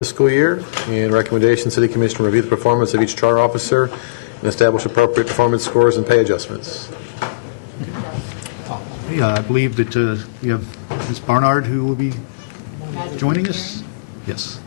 Fiscal year, and recommendation, City Commission review the performance of each charter officer and establish appropriate performance scores and pay adjustments. Yeah, I believe that we have Ms. Barnard who will be joining us. Yes.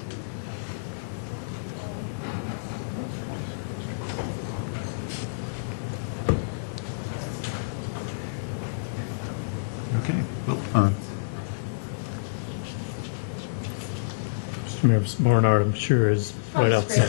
Okay. Well, Ms. Barnard, I'm sure, is right outside.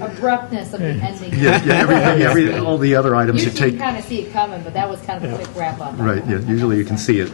Abruptness of the ending. all the other items you Usually take. you kind of see it coming, but that was kind of a quick wrap up. Right. Yeah. Usually you can see it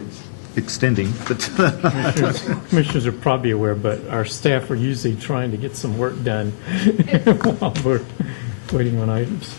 extending, but Commissioners are probably aware, but our staff are usually trying to get some work done while we're waiting on items.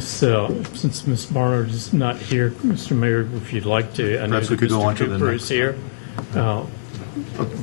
Since Ms. Barnard is not here, Mr. Mayor, if you'd like to, I know Perhaps we could go on to the Cooper next. is here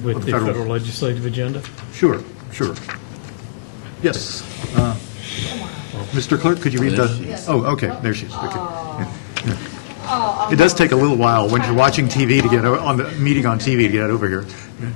with the federal legislative agenda. Sure. Yes. Mr. Clerk, could you read the? Oh, okay. There she is. Okay. Yeah. It does take a little while when you're watching TV to get on the meeting on TV to get over here.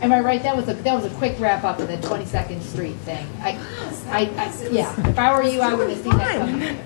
Am I right? That was a quick wrap up of the 22nd Street thing. Yeah. If I were you, I would have seen that coming.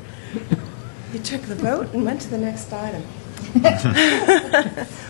You took the vote and went to the next item.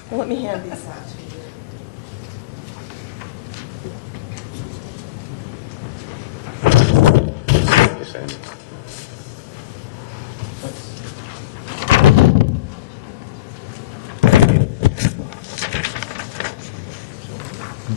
Well, let me hand these out to you.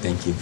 Thank you.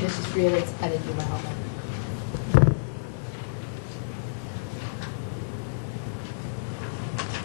This is really, I didn't do my homework.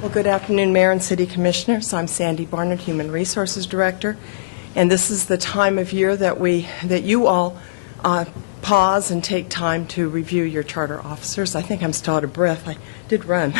Well, good afternoon, Mayor and City Commissioners. I'm Sandy Barnard, Human Resources Director, and this is the time of year that you all pause and take time to review your charter officers. I think I'm still out of breath. I did run,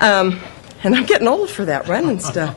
and I'm getting old for that running stuff.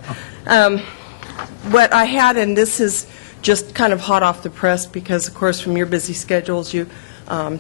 What I had, and this is just kind of hot off the press because, of course, from your busy schedules, you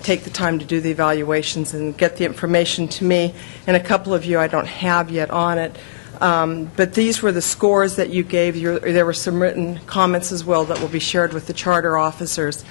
take the time to do the evaluations and get the information to me, and a couple of you I don't have yet on it. But these were the scores that you gave. There were some written comments as well that will be shared with the charter officers.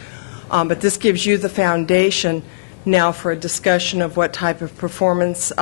But this gives you the foundation now for a discussion of what type of performance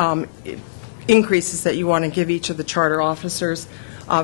increases that you want to give each of the charter officers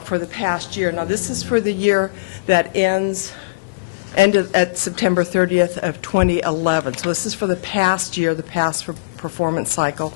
for the past year. Now, this is for the year that ended at September 30th of 2011. So this is for the past year, the past performance cycle.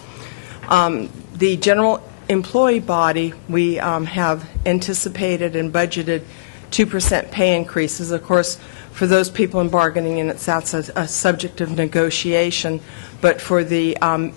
The general employee body, we have anticipated and budgeted 2% pay increases. Of course, for those people in bargaining units, that's a subject of negotiation. But for the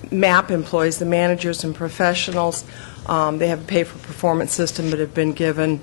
MAP employees, the managers and professionals, they have a pay-for-performance system that have been given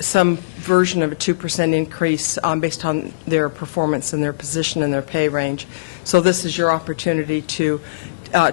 some version of a 2% increase based on their performance and their position and their pay range. So this is your opportunity to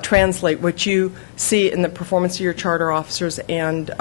translate what you see in the performance of your charter officers and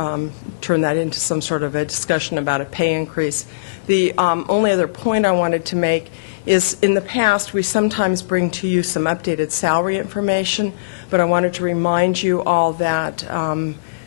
turn that into some sort of a discussion about a pay increase. The only other point I wanted to make is in the past we sometimes bring to you some updated salary information, but I wanted to remind you all that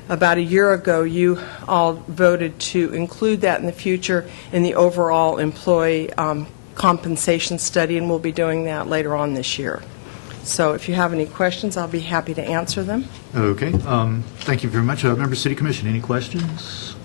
about a year ago you all voted to include that in the future in the overall employee compensation study, and we'll be doing that later on this year. So if you have any questions, I'll be happy to answer them. Okay. Thank you very much. Member City Commission, any questions?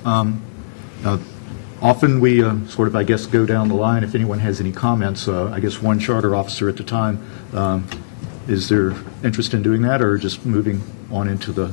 Often we sort of, I guess, go down the line. If anyone has any comments, I guess one charter officer at a time. Is there interest in doing that, or just moving on into the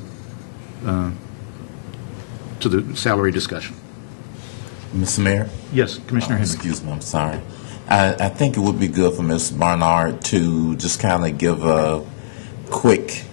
salary discussion? Mr. Mayor? Yes, Commissioner Henry. Excuse me, I'm sorry. I think it would be good for Ms. Barnard to just kind of give a quick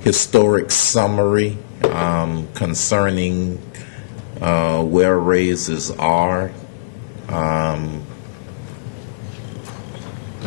historic summary concerning where raises are.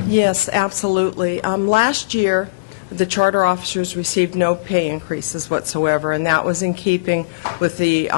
Yes, absolutely. Last year, the charter officers received no pay increases whatsoever, and that was in keeping with the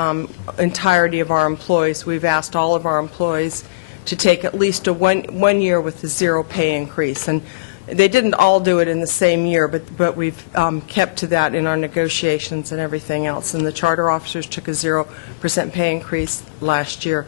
entirety of our employees. We've asked all of our employees to take at least a one year with a zero pay increase. And they didn't all do it in the same year, but we've kept to that in our negotiations and everything else. And the charter officers took a 0% pay increase last year.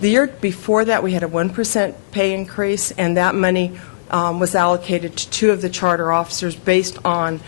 The year before that, we had a 1% pay increase, and that money was allocated to 2 of the charter officers based on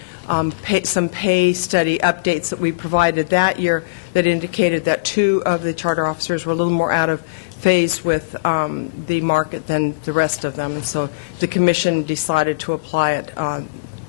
some pay study updates that we provided that year that indicated that 2 of the charter officers were a little more out of phase with the market than the rest of them. And so the commission decided to apply it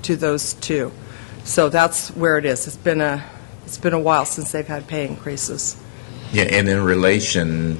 to those 2. So that's where it is. It's been a while since they've had pay increases. Yeah, and in relation,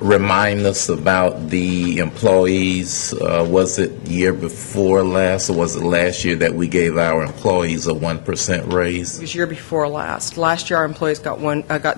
remind us about the employees. Was it year before last, or was it last year that we gave our employees a 1% raise? It was year before last. Last year, our employees got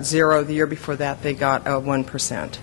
0. The year before that, they got 1%.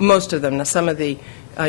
Most of them. Now, some of the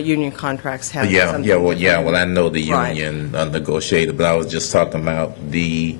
union contracts have something different. Well, I know the Right. union negotiated, but I was just talking about the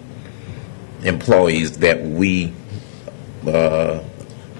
employees that we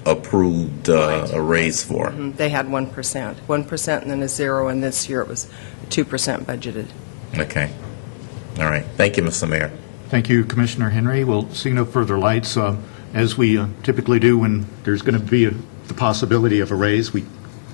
approved a raise for. They had 1%. 1% and then a 0, and this year it was 2% budgeted. Okay. All right. Thank you, Mr. Mayor. Thank you, Commissioner Henry. We'll see no further lights. As we typically do when there's going to be the possibility of a raise, we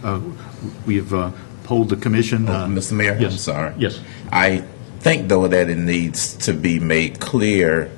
have polled the commission. Mr. Mayor? Yes. I'm sorry. Yes. I think, though, that it needs to be made clear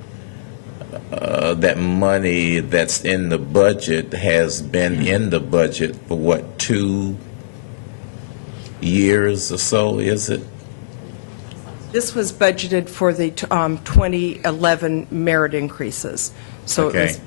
that money that's in the budget has been in the budget for, what, 2 years or so, is it? This was budgeted for the 2011 merit increases. So it Okay. was,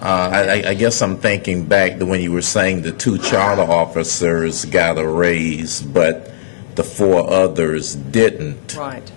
I guess I'm thinking back to when you were saying the 2 charter officers got a raise, but the 4 others didn't. right.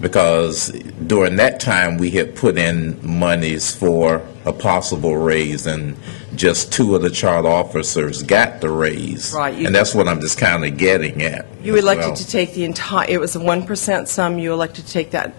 Because during that time, we had put in monies for a possible raise, and just 2 of the charter officers got the raise. Right. And that's what I'm just kind of getting at. You as elected well. to take the entire, it was a 1% sum, you elected to take that,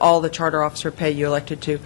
all the charter officer pay, you elected to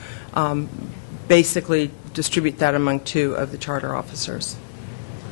basically distribute that among 2 of the charter officers.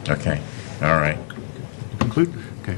Okay, all right. Conclude? Okay.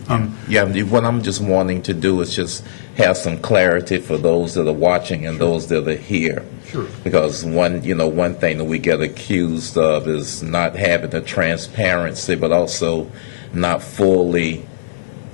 Yeah, what I'm just wanting to do is just have some clarity for those that are watching and those that are here. Sure. Because one thing that we get accused of is not having the transparency, but also not fully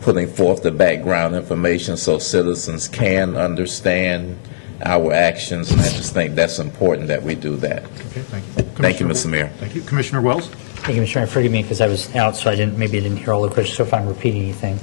putting forth the background information so citizens can understand our actions, and I just think that's important that we do that. Okay, thank you. Thank you, Commissioner Mr. Mayor. Thank you. Commissioner Wells? Thank you, Mr. Chairman. Forgive me because I was out, so maybe I didn't hear all the questions, so if I'm repeating anything.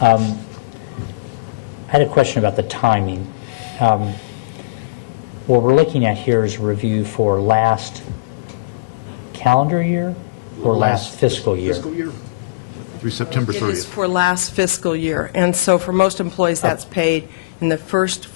I had a question about the timing. What we're looking at here is a review for last calendar year or last fiscal year? Fiscal year through September It is 30th. for last fiscal year, and so for most employees, that's paid in the first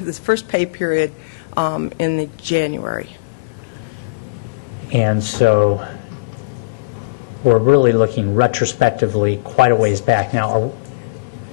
this first pay period in the January. And so we're really looking retrospectively quite a ways back. Now,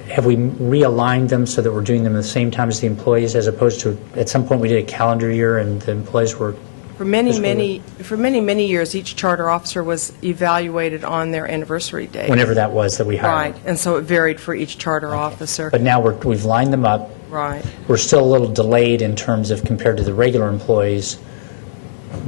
have we realigned them so that we're doing them at the same time as the employees, as opposed to, at some point, we did a calendar year and the employees were... For many years, each charter officer was evaluated on their anniversary date. Whenever that was that we hired. Right, and so it varied for each charter officer. But now we've lined them up. Right. We're still a little delayed in terms of compared to the regular employees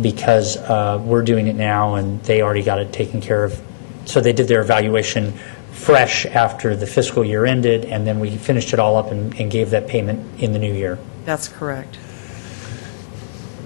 because we're doing it now and they already got it taken care of. So they did their evaluation fresh after the fiscal year ended, and then we finished it all up and gave that payment in the new year. That's correct.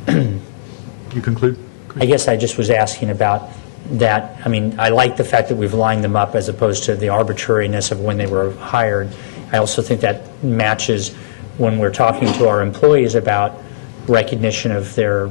You conclude? I guess I just was asking about that. I mean, I like the fact that we've lined them up as opposed to the arbitrariness of when they were hired. I also think that matches when we're talking to our employees about recognition of their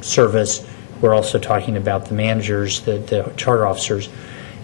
service. We're also talking about the managers, the charter officers.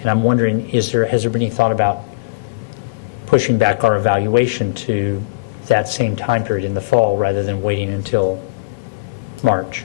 And I'm wondering, has there been any thought about pushing back our evaluation to that same time period in the fall rather than waiting until March?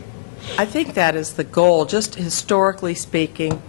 I think that is the goal. Just historically speaking,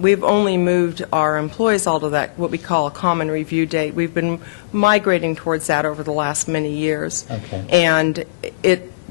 we've only moved our employees all to that, what we call a common review date. We've been migrating towards that over the last many years. Okay. And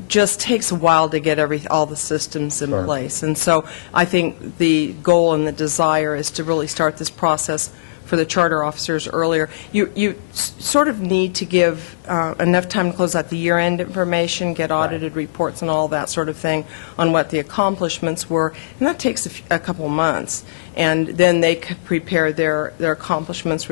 just takes a while to get all the systems in place. And so I think the goal and the desire is to really start this process for the charter officers earlier. You sort of need to give enough time to close out the year-end information, get audited reports and all that sort of thing on what the accomplishments were, and that takes a couple months. And then they could prepare their accomplishments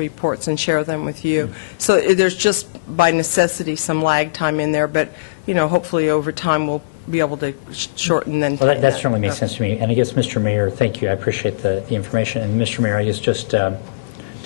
reports and share them with you. So there's just, by necessity, some lag time in there, but, hopefully over time we'll be able to shorten then. Well, that certainly makes sense to me. And I guess, Mr. Mayor, thank you. I appreciate the information. And Mr. Mayor, I guess just to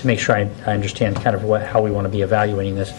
make sure I understand kind of how we want to be evaluating this,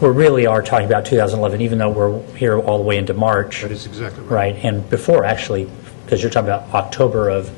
we really are talking about 2011, even though we're here all the way into March. That is exactly right. Right, and before, actually, because you're talking about October of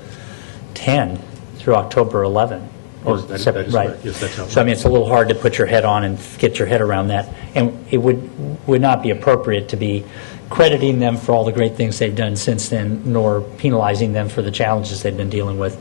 10 through October 11. Or that is right. correct. Yes, that's how. So, I mean, it's a little hard to put your head on and get your head around that. And it would not be appropriate to be crediting them for all the great things they've done since then, nor penalizing them for the challenges they've been dealing with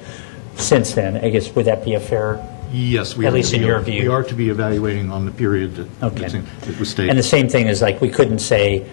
since then. I guess, would that be a fair? Yes, At least in your view. We are to be evaluating on the period that was stated. And the same thing is, like, we couldn't say,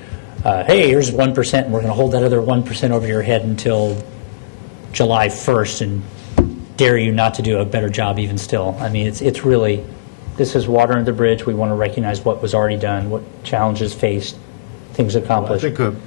hey, here's 1%, and we're going to hold that other 1% over your head until July 1st and dare you not to do a better job even still. I mean, it's really, this is water under the bridge. We want to recognize what was already done, what challenges faced, things accomplished. I think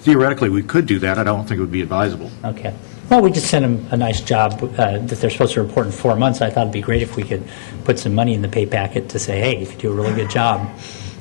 theoretically we could do that. I don't think it would be advisable. Okay. Well, we just sent them a nice job that they're supposed to report in 4 months. I thought it'd be great if we could put some money in the pay packet to say, hey, if you do a really good job,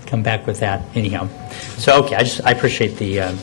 come back with that. Anyhow. So, okay, I appreciate the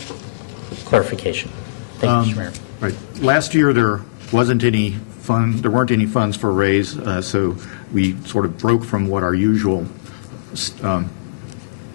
clarification. Thank you, Mr. Mayor. Right. Last year there weren't any funds for a raise, so we sort of broke from what our usual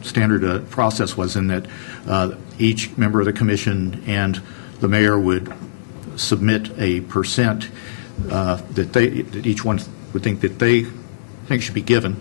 standard process was, in that each member of the commission and the mayor would submit a percent that each one would think that they think should be given,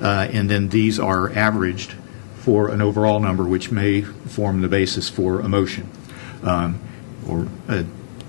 and then these are averaged for an overall number which may form the basis for a motion.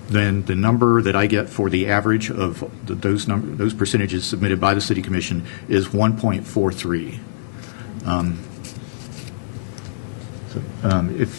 Then the number that I get for the average of those percentages submitted by the City Commission is 1.43. If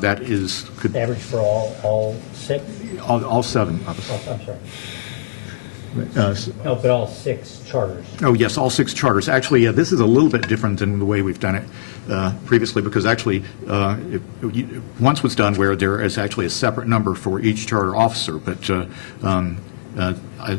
that is could Average for all six? all seven of us. Oh, I'm sorry. No, but all six charters. Oh, yes, all six charters. Actually, this is a little bit different than the way we've done it previously, because actually once was done where there is actually a separate number for each charter officer, but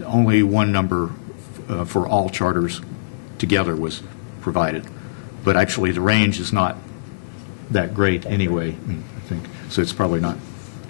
only one number for all charters together was provided. But actually the range is not that great anyway, I think. So it's probably not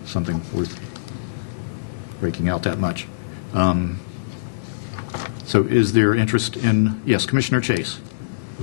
something worth breaking out that much. So is there interest in, yes, Commissioner Chase?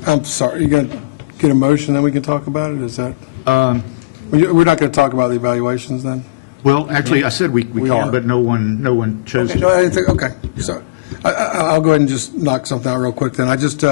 I'm sorry, you going to get a motion, then we can talk about it? Is that, we're not going to talk about the evaluations then? Well, actually, I said we We can, are. but no one chose Okay, to. no, I didn't think, okay, so, I'll go ahead and just knock something out real quick then. I just,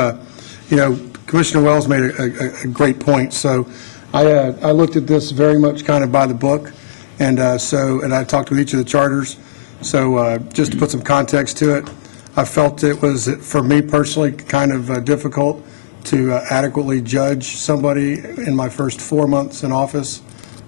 Commissioner Wells made a great point, so I looked at this very much kind of by the book, and and I talked with each of the charters, so just to put some context to it, I felt it was, for me personally, kind of difficult to adequately judge somebody in my first 4 months in office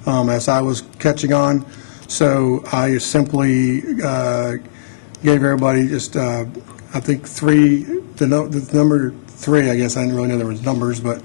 as I was catching on. So I simply gave everybody just, I think the number 3, I guess, I didn't really know there was numbers, but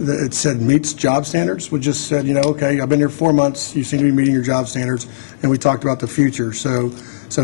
it said meets job standards. We just said, okay, I've been here 4 months, you seem to be meeting your job standards, and we talked about the future. So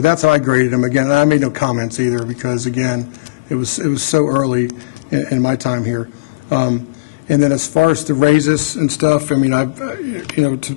that's how I graded them. Again, I made no comments either because, again, it was so early in my time here. And then as far as the raises and stuff, I mean,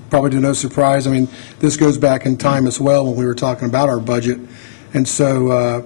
probably to no surprise, I mean, this goes back in time as well when we were talking about our budget. And so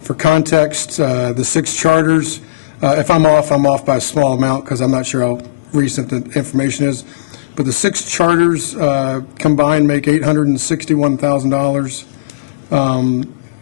for context, the 6 charters, if I'm off by a small amount because I'm not sure how recent the information is, but the 6 charters combined make $861,000.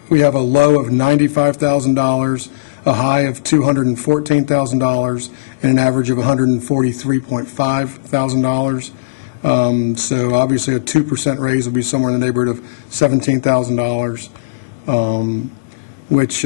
We have a low of $95,000, a high of $214,000, and an average of $143,500. So obviously a 2% raise will be somewhere in the neighborhood of $17,000, which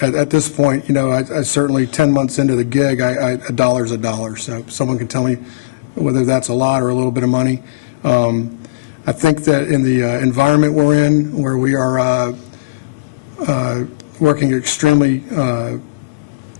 at this point, I certainly, 10 months into the gig, a dollar's a dollar. So someone can tell me whether that's a lot or a little bit of money. I think that in the environment we're in, where we are working extremely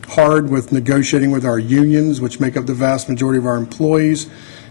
hard with negotiating with our unions, which make up the vast majority of our employees,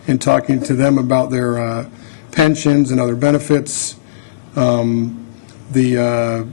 and talking to them about their pensions and other benefits. The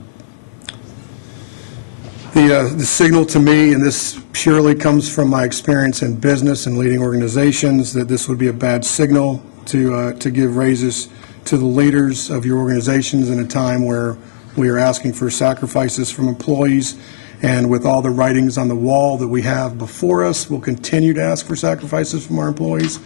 signal to me, and this purely comes from my experience in business and leading organizations, that this would be a bad signal to give raises to the leaders of your organizations in a time where we are asking for sacrifices from employees. And with all the writings on the wall that we have before us, we'll continue to ask for sacrifices from our employees.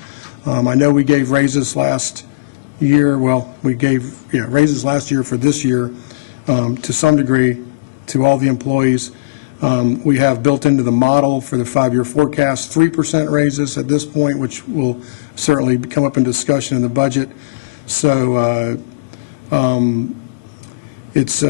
I know we gave raises last year. Well, we gave raises last year for this year to some degree to all the employees. We have built into the model for the 5-year forecast 3% raises at this point, which will certainly come up in discussion in the budget. So it's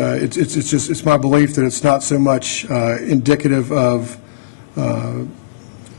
my belief that it's not so much indicative of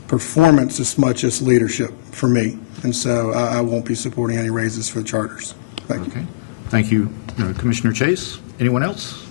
performance as much as leadership for me. And so I won't be supporting any raises for the charters. Thank you. Okay. Thank you, Commissioner Chase. Anyone else?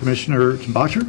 Commissioner Bottcher?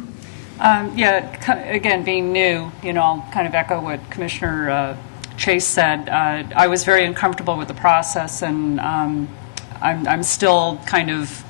Again, being new, I'll kind of echo what Commissioner Chase said. I was very uncomfortable with the process, and I'm still kind of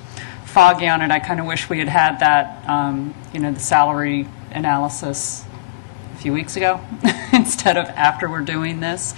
foggy on it. I kind of wish we had had that, the salary analysis a few weeks ago instead of after we're doing this.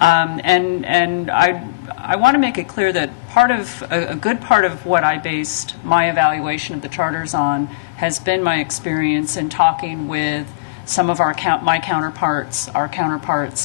And I want to make it clear that a good part of what I based my evaluation of the charters on has been my experience in talking with some of our counterparts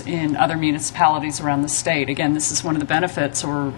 in other municipalities around the state. Again, this is one of the benefits or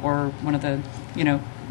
one of the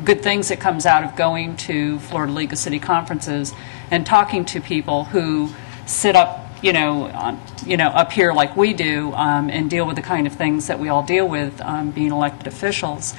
good things that comes out of going to Florida League of City Conferences and talking to people who sit up up here like we do and deal with the kind of things that we all deal with being elected officials.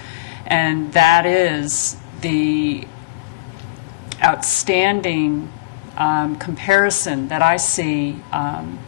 And that is the outstanding comparison that I see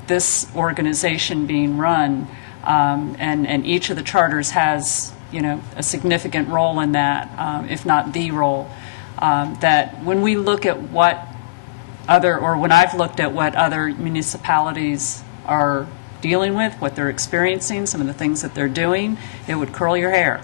this organization being run, and each of the charters has a significant role in that, if not the role, that when we look at when I've looked at what other municipalities are dealing with, what they're experiencing, some of the things that they're doing, it would curl your hair.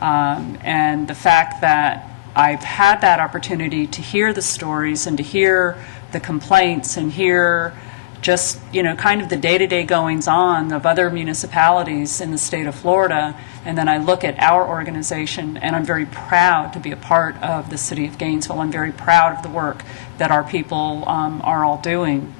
And the fact that I've had that opportunity to hear the stories and to hear the complaints and hear just, kind of the day-to-day goings-on of other municipalities in the state of Florida, and then I look at our organization, and I'm very proud to be a part of the city of Gainesville. I'm very proud of the work that our people are all doing,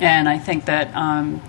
and I think that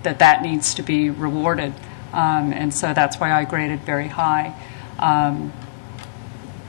that needs to be rewarded, and so that's why I graded very high.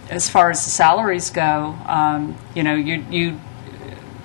As far as the salaries go, you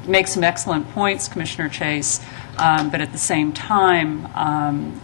make some excellent points, Commissioner Chase, but at the same time,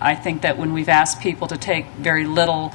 I think that when we've asked people to take very little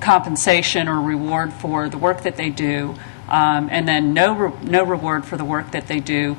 compensation or reward for the work that they do, and then no reward for the work that they do,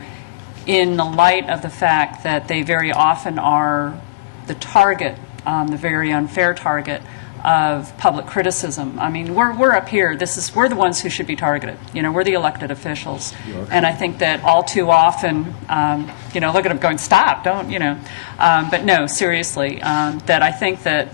in the light of the fact that they very often are the target, the very unfair target of public criticism. I mean, we're up here. We're the ones who should be targeted. We're the elected officials, and I think that all too often, look at them going, "Stop! Don't!" But no, seriously, that I think that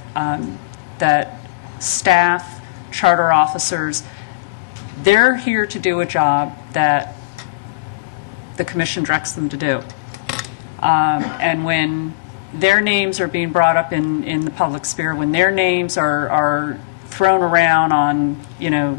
that staff, charter officers, they're here to do a job that the commission directs them to do, and when their names are being brought up in the public sphere, when their names are thrown around on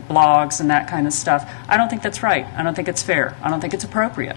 blogs and that kind of stuff, I don't think that's right. I don't think it's fair. I don't think it's appropriate.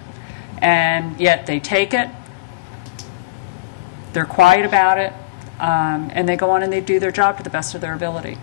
And yet they take it, they're quiet about it, and they go on and they do their job to the best of their ability.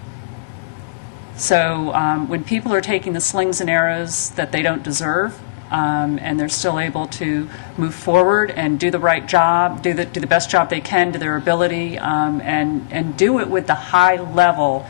So when people are taking the slings and arrows that they don't deserve, and they're still able to move forward and do the right job, do the best job they can to their ability, and do it with the high level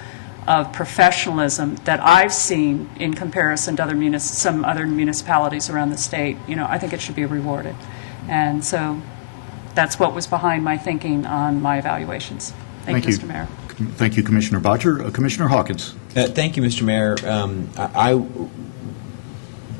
of professionalism that I've seen in comparison to some other municipalities around the state, I think it should be rewarded. And so that's what was behind my thinking on my evaluations. Thank you, Mr. Mayor. Thank you, Commissioner Bodger. Commissioner Hawkins. Thank you, Mr. Mayor.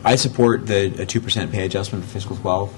I support the 2% pay adjustment for fiscal 12,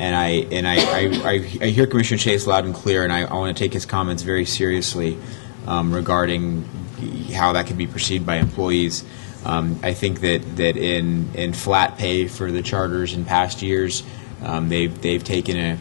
and I hear Commissioner Chase loud and clear, and I want to take his comments very seriously regarding how that could be perceived by employees. I think that in flat pay for the charters in past years, they've taken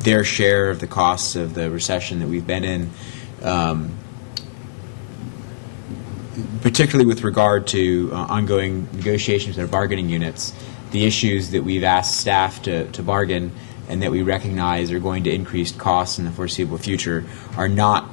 their share of the costs of the recession that we've been in. Particularly with regard to ongoing negotiations with our bargaining units, the issues that we've asked staff to bargain and that we recognize are going to increase costs in the foreseeable future are not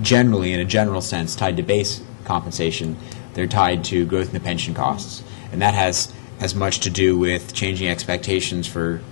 generally, in a general sense, tied to base compensation. They're tied to growth in the pension costs. And that has as much to do with changing expectations for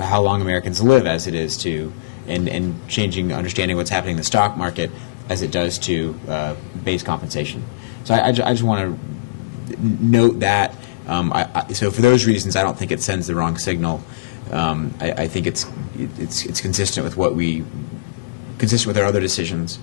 how long Americans live as it is to, and changing understanding what's happening in the stock market as it does to base compensation. So I just want to note that. So for those reasons, I don't think it sends the wrong signal. I think it's consistent with consistent with our other decisions.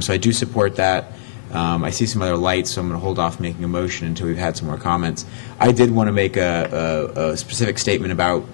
So I do support that. I see some other lights, so I'm going to hold off making a motion until we've had some more comments. I did want to make a specific statement about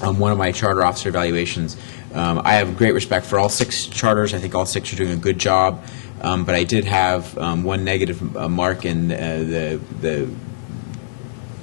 one of my charter officer evaluations. I have great respect for all 6 charters. I think all 6 are doing a good job. But I did have one negative mark in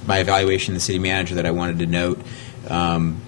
my evaluation of the city manager that I wanted to note. And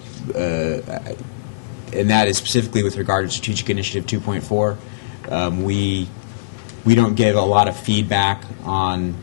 that is specifically with regard to Strategic Initiative 2.4. We don't give a lot of feedback on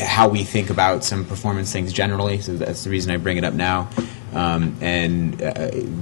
how we think about some performance things generally, so that's the reason I bring it up now. And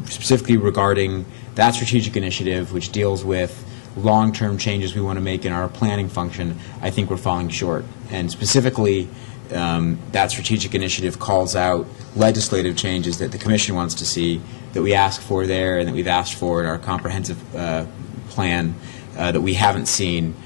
specifically regarding that strategic initiative, which deals with long-term changes we want to make in our planning function, I think we're falling short. And specifically, that strategic initiative calls out legislative changes that the Commission wants to see, that we ask for there and that we've asked for in our comprehensive plan that we haven't seen,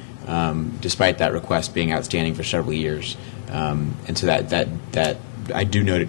despite that request being outstanding for several years. And so that I do note it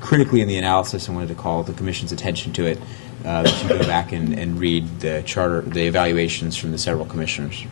critically in the analysis. I wanted to call the Commission's attention to it. You should go back and read the charter, the evaluations from the several commissioners.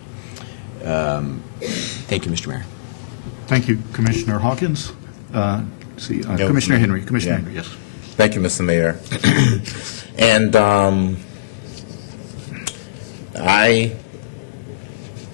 Thank you, Mr. Mayor. Thank you, Commissioner Hawkins. Commissioner Henry. Commissioner Henry, yes. Thank you, Mr. Mayor. And I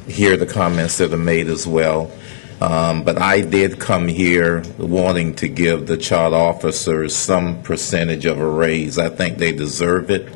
hear the comments that are made as well. But I did come here wanting to give the charter officers some percentage of a raise. I think they deserve it.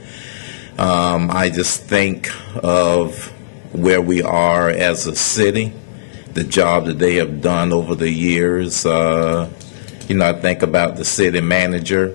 I just think of where we are as a city, the job that they have done over the years. I think about the city manager.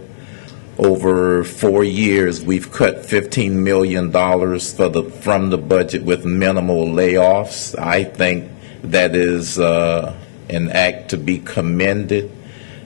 Over 4 years, we've cut $15 million from the budget with minimal layoffs. I think that is an act to be commended.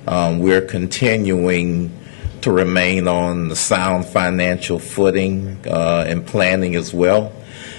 We're continuing to remain on the sound financial footing and planning as well.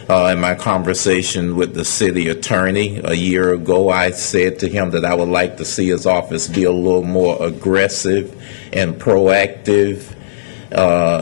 In my conversation with the city attorney a year ago, I said to him that I would like to see his office be a little more aggressive and proactive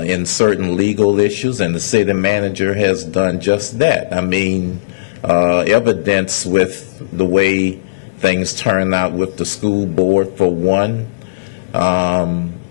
in certain legal issues, and the city manager has done just that. I mean, evidence with the way things turn out with the school board, for one.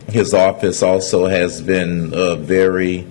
His office also has been very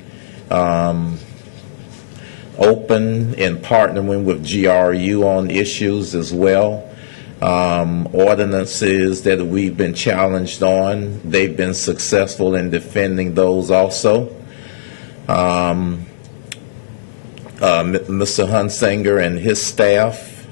open in partnering with GRU on issues as well. Ordinances that we've been challenged on, they've been successful in defending those also. Mr. Hunsinger and his staff,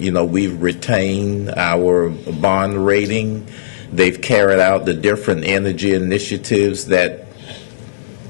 we've retained our bond rating. They've carried out the different energy initiatives that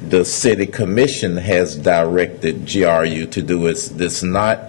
the City Commission has directed GRU to do. It's not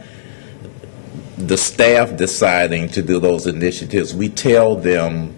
the staff deciding to do those initiatives. We tell them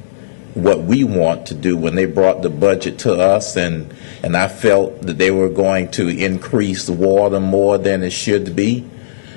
what we want to do. When they brought the budget to us, and I felt that they were going to increase water more than it should be,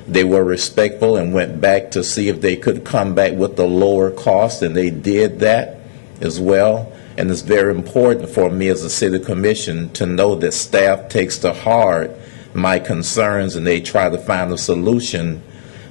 they were respectful and went back to see if they could come back with a lower cost, and they did that as well. And it's very important for me as a city commission to know that staff takes to heart my concerns, and they try to find a solution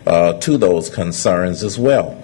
to those concerns as well.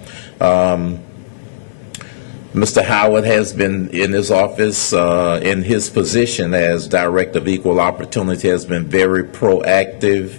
Mr. Howard has been in his office, in his position as Director of Equal Opportunity, has been very proactive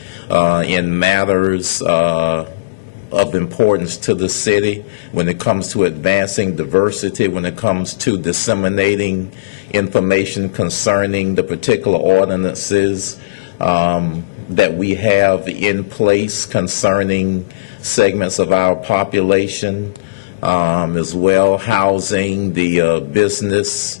in matters of importance to the city when it comes to advancing diversity, when it comes to disseminating information concerning the particular ordinances that we have in place concerning segments of our population, as well, housing, the business,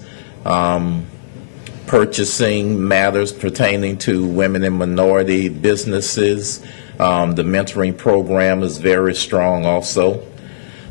purchasing matters pertaining to women and minority businesses. The mentoring program is very strong also,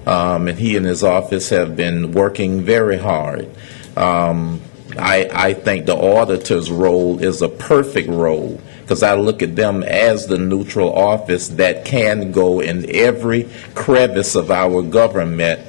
and he and his office have been working very hard. I think the auditor's role is a perfect role, because I look at them as the neutral office that can go in every crevice of our government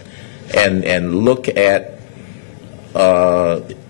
and look at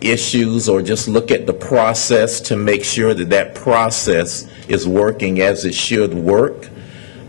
issues, or just look at the process to make sure that that process is working as it should work.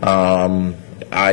I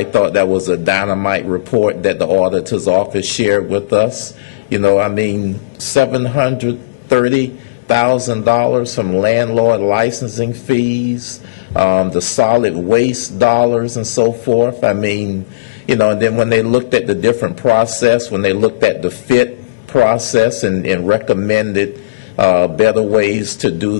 thought that was a dynamite report that the auditor's office shared with us. You know, I mean, $730,000 from landlord licensing fees, the solid waste dollars and so forth. I mean, you know, and then when they looked at the different process, when they looked at the FIT process and recommended better ways to do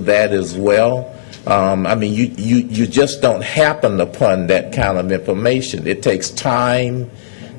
that as well. I mean, you just don't happen upon that kind of information. It takes time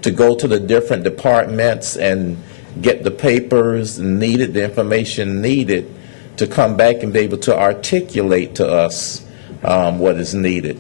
to go to the different departments and get the papers needed, the information needed to come back and be able to articulate to us what is needed.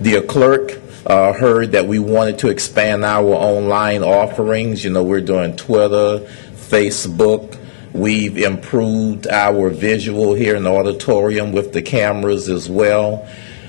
The clerk heard that we wanted to expand our online offerings. You know, we're doing Twitter, Facebook. We've improved our visual here in the auditorium with the cameras as well.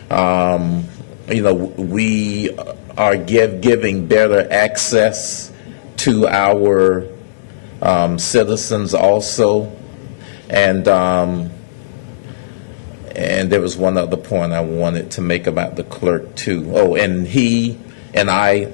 You know, we are giving better access to our citizens also. And there was one other point I wanted to make about the clerk too. Oh, and he and I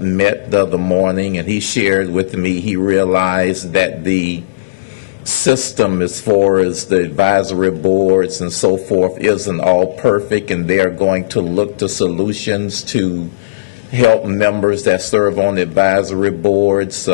met the other morning, and he shared with me he realized that the system as far as the advisory boards and so forth isn't all perfect, and they're going to look to solutions to help members that serve on the advisory boards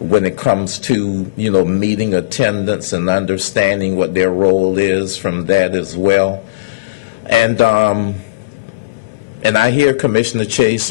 when it comes to, you know, meeting attendance and understanding what their role is from that as well. And I hear Commissioner Chase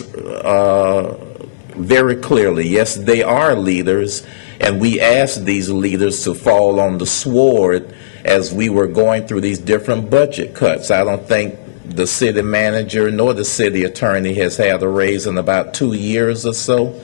very clearly. Yes, they are leaders, and we asked these leaders to fall on the sword as we were going through these different budget cuts. I don't think the city manager nor the city attorney has had a raise in about 2 years or so.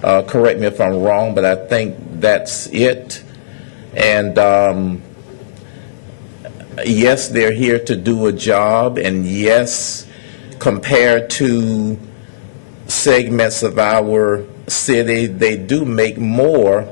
Correct me if I'm wrong, but I think that's it. And yes, they're here to do a job, and yes, compared to segments of our city, they do make more,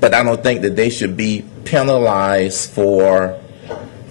but I don't think that they should be penalized for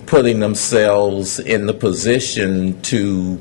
putting themselves in the position to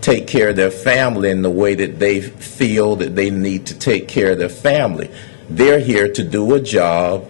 take care of their family in the way that they feel that they need to take care of their family. They're here to do a job,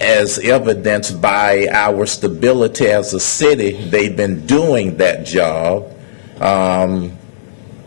as evidenced by our stability as a city. They've been doing that job.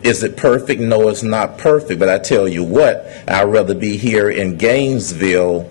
Is it perfect? No, it's not perfect, but I tell you what, I'd rather be here in Gainesville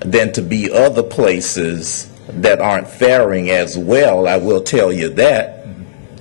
than to be other places that aren't faring as well. I will tell you that.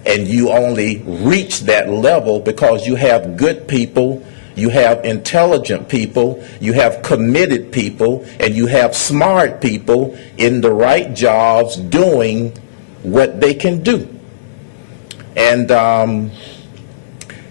And you only reach that level because you have good people, you have intelligent people, you have committed people, and you have smart people in the right jobs doing what they can do. And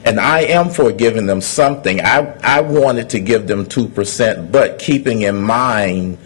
And I am for giving them something. I wanted to give them 2%, but keeping in mind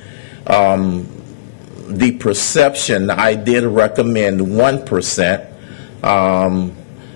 the perception, I did recommend 1%.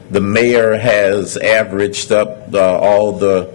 The mayor has averaged up all the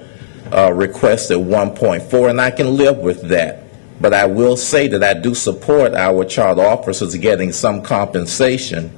requests at 1.4, and I can live with that. But I will say that I do support our charter officers getting some compensation,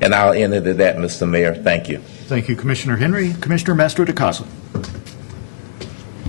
and I'll end it at that, Mr. Mayor. Thank you. Thank you, Commissioner Henry. Commissioner Mastro de Casa.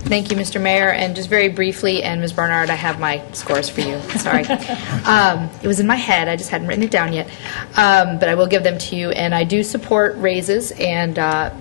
Thank you, Mr. Mayor. And just very briefly, and Ms. Barnard, I have my scores for you. Sorry. It was in my head. I just hadn't written it down yet. But I will give them to you. And I do support raises, and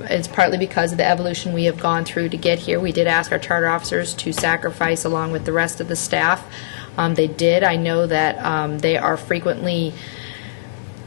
it's partly because of the evolution we have gone through to get here. We did ask our charter officers to sacrifice along with the rest of the staff. They did. I know that they are frequently...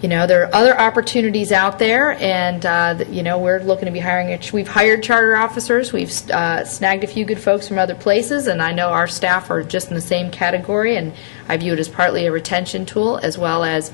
there are other opportunities out there, and, we're looking to be hiring. We've hired charter officers. We've snagged a few good folks from other places, and I know our staff are just in the same category, and I view it as partly a retention tool as well as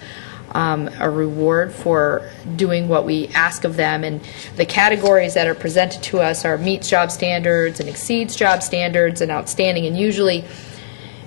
a reward for doing what we ask of them. And the categories that are presented to us are meets job standards and exceeds job standards and outstanding. And usually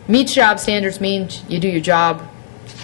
meets job standards means you do your job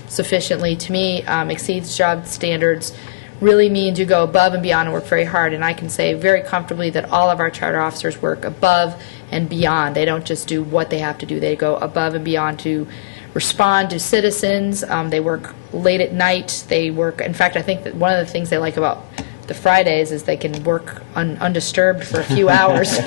sufficiently. To me, exceeds job standards really means you go above and beyond and work very hard. And I can say very comfortably that all of our charter officers work above and beyond. They don't just do what they have to do. They go above and beyond to respond to citizens. They work late at night. They work, in fact, I think that one of the things they like about the Fridays is they can work undisturbed for a few hours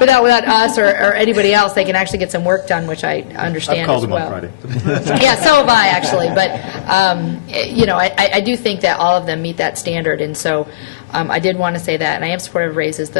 without us or anybody else. They can actually get some work done, which I understand I've called as them well. on Friday. Yeah, so have I, actually. But, I do think that all of them meet that standard. And so I did want to say that, and I am supportive of raises.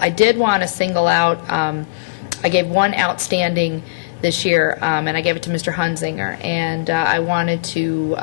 I did want to single out, I gave one outstanding this year, and I gave it to Mr. Hunzinger. And I wanted to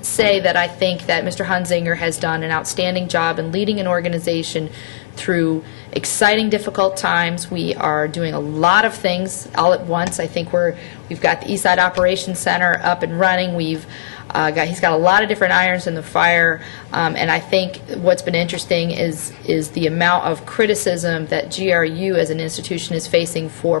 say that I think that Mr. Hunzinger has done an outstanding job in leading an organization through exciting, difficult times. We are doing a lot of things all at once. I think we've got the Eastside Operations Center up and running. He's got a lot of different irons in the fire, and I think what's been interesting is the amount of criticism that GRU as an institution is facing for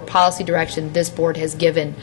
policy direction this board has given,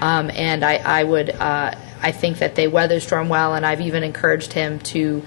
and I think that they weather the storm well, and I've even encouraged him to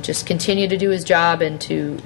just continue to do his job and to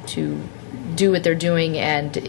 do what they're doing and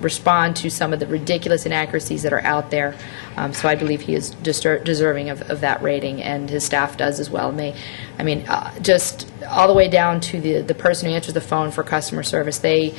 respond to some of the ridiculous inaccuracies that are out there. So I believe he is deserving of that rating, and his staff does as well. And just all the way down to the person who answers the phone for customer service, they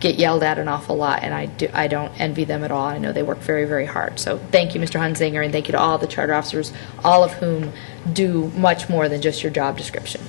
get yelled at an awful lot, and I don't envy them at all. I know they work very, very hard. So thank you, Mr. Hunzinger, and thank you to all the charter officers, all of whom do much more than just your job description.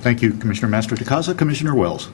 Thank you, Commissioner Mastro de Casa. Commissioner Wells.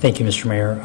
Thank you, Mr. Mayor.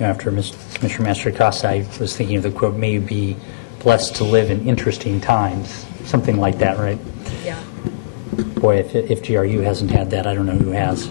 After Commissioner Mastro de Casa, I was thinking of the quote, "May you be blessed to live in interesting times," something like that, right? Yeah. Boy, if GRU hasn't had that, I don't know who has.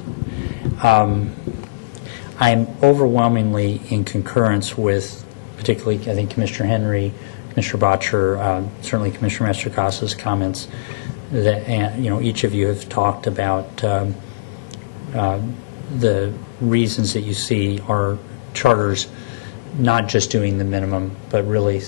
I'm overwhelmingly in concurrence with, particularly, I think, Commissioner Henry, Commissioner Botcher, certainly Commissioner Mastro de Casa's comments that each of you have talked about the reasons that you see are charters not just doing the minimum, but really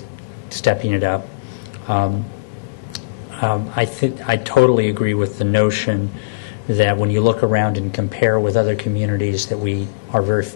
stepping it up. I totally agree with the notion that when you look around and compare with other communities that we are very,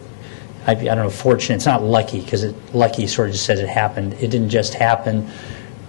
I don't know, fortunate. It's not lucky, because lucky sort of just says it happened. It didn't just happen.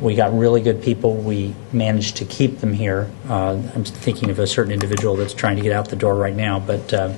We got really good people. We managed to keep them here. I'm thinking of a certain individual that's trying to get out the door right now, but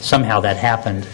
somehow that happened.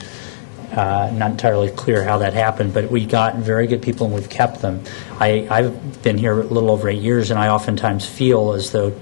Not entirely clear how that happened, but we got very good people and we've kept them. I've been here a little over 8 years, and I oftentimes feel as though,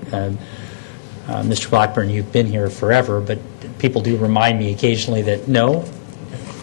Mr. Blackburn, you've been here forever, but people do remind me occasionally that, no,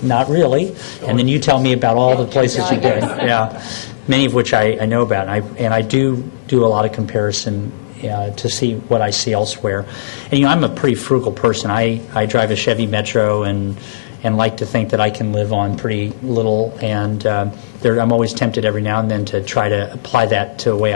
not really. And then you tell me about all the places you've been. Yeah, many of which I know about. And I do a lot of comparison to see what I see elsewhere. And I'm a pretty frugal person. I drive a Chevy Metro and like to think that I can live on pretty little, and I'm always tempted every now and then to try to apply that to the way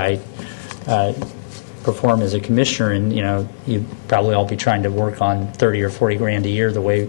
I perform as a commissioner, and you'd probably all be trying to work on 30 or 40 grand a year the way,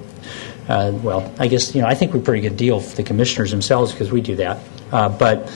well, I guess, I think we're a pretty good deal for the commissioners themselves because we do that. But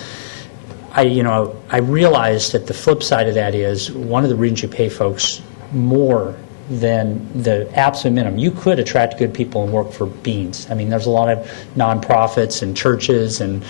I realized that the flip side of that is one of the reasons you pay folks more than the absolute minimum. You could attract good people and work for beans. I mean, there's a lot of nonprofits and churches and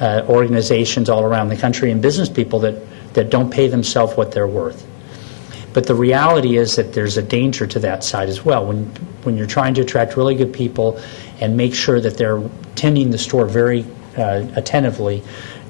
organizations all around the country and business people that don't pay themselves what they're worth. But the reality is that there's a danger to that side as well. When you're trying to attract really good people and make sure that they're tending the store very attentively,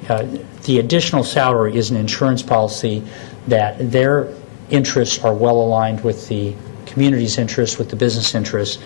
the additional salary is an insurance policy that their interests are well aligned with the community's interests, with the business interests,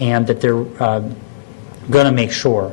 and that they're going to make sure,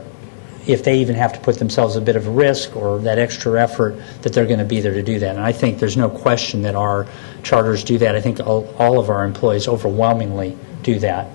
if they even have to put themselves a bit of a risk or that extra effort, that they're going to be there to do that. And I think there's no question that our charters do that. I think all of our employees overwhelmingly do that.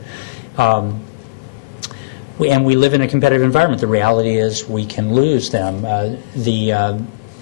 And we live in a competitive environment. The reality is we can lose them.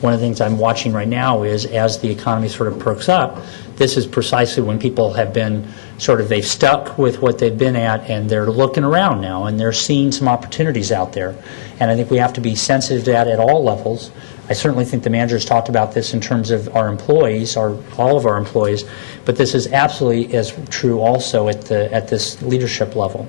One of the things I'm watching right now is as the economy sort of perks up, this is precisely when people have been they've stuck with what they've been at, and they're looking around now, and they're seeing some opportunities out there. And I think we have to be sensitive to that at all levels. I certainly think the managers talked about this in terms of our employees, all of our employees, but this is absolutely as true also at this leadership level.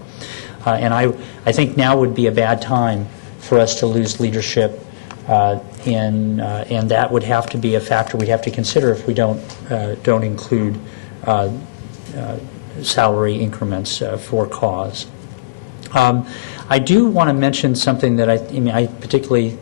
And I think now would be a bad time for us to lose leadership, and that would have to be a factor we'd have to consider if we don't include salary increments for cause. I do want to mention something that I particularly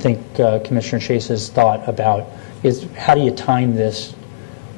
think Commissioner Chase has thought about is how do you time this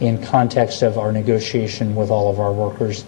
in context of our negotiation with all of our workers?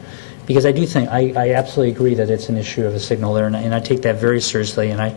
Because I do think, I absolutely agree that it's an issue of a signal there, and I take that very seriously. And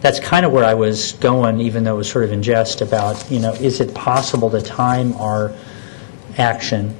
that's kind of where I was going, even though it was sort of in jest, about, is it possible to time our action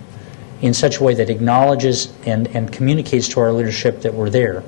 in such a way that acknowledges and communicates to our leadership that we're there,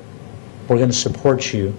we're going to support you,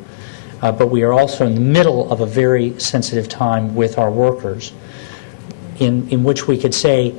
but we are also in the middle of a very sensitive time with our workers, in which we could say,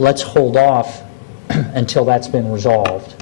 let's hold off until that's been resolved.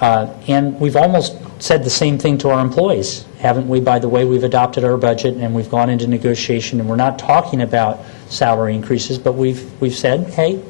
And we've almost said the same thing to our employees, haven't we? By the way, we've adopted our budget and we've gone into negotiation, and we're not talking about salary increases, but we've said, hey,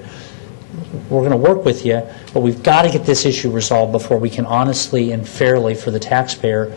we're going to work with you, but we've got to get this issue resolved before we can honestly and fairly for the taxpayer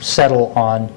settle on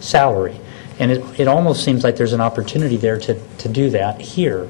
salary. And it almost seems like there's an opportunity there to do that here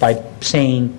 by saying,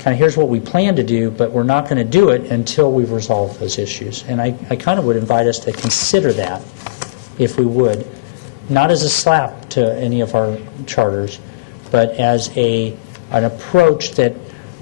kind of, here's what we plan to do, but we're not going to do it until we've resolved those issues. And I kind of would invite us to consider that, if we would, not as a slap to any of our charters, but as an approach that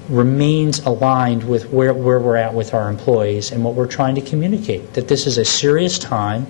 remains aligned with where we're at with our employees and what we're trying to communicate, that this is a serious time.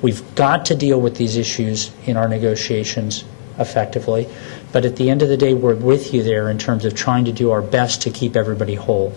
We've got to deal with these issues in our negotiations effectively, but at the end of the day, we're with you there in terms of trying to do our best to keep everybody whole.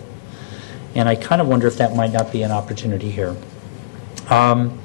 And I kind of wonder if that might not be an opportunity here. And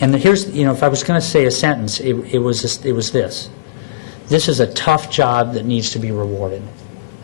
here's, if I was going to say a sentence, it was this. This is a tough job that needs to be rewarded.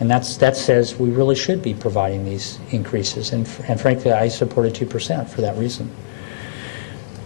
And that says we really should be providing these increases. And frankly, I supported 2% for that reason.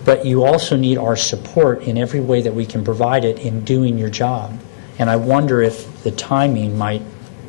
But you also need our support in every way that we can provide it in doing your job. And I wonder if the timing might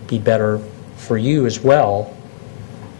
be better for you as well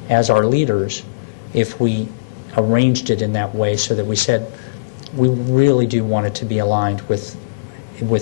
as our leaders if we arranged it in that way, so that we said we really do want it to be aligned with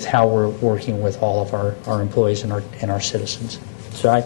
how we're working with all of our employees and our citizens. So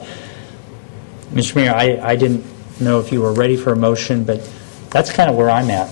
Mr. Mayor, I didn't know if you were ready for a motion, but that's kind of where I'm at.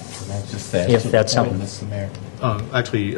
If that's something. Mr. Mayor. Actually,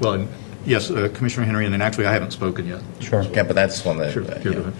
well, yes, Commissioner Henry, and then actually I haven't spoken yet. Sure. Yeah, but I just want to. Sure, go ahead.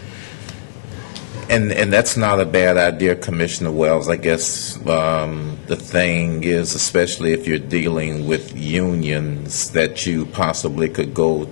And that's not a bad idea, Commissioner Wells. I guess the thing is, especially if you're dealing with unions, that you possibly could go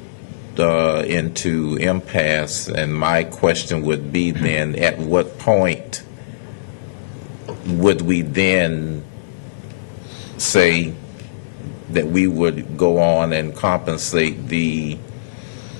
into impasse. And my question would be then, at what point would we then say that we would go on and compensate the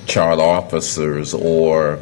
charter officers, or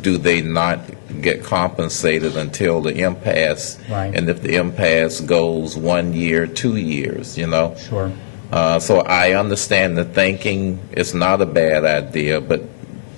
do they not get compensated until the impasse? Right. And if the impasse goes 1 year, 2 years, you know? Sure. So I understand the thinking. It's not a bad idea, but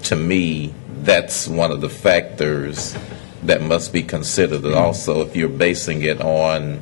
to me, that's one of the factors that must be considered also if you're basing it on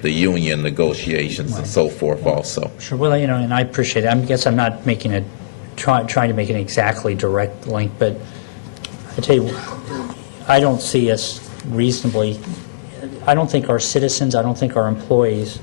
the union negotiations and so forth also. Sure. Well, and I appreciate it. I guess I'm not making it, trying to make an exactly direct link, but I tell you, I don't see us reasonably, I don't think our citizens, I don't think our employees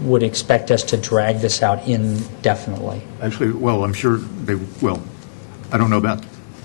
would expect us to drag this out indefinitely. Actually, well, I'm sure they, well, I don't know about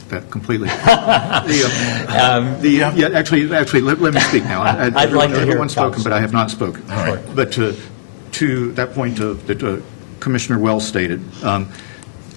that completely. Actually, let me speak now. I'd like to hear Everyone's spoken, but I have not spoken. All right. But to that point that Commissioner Wells stated,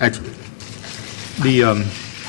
actually, the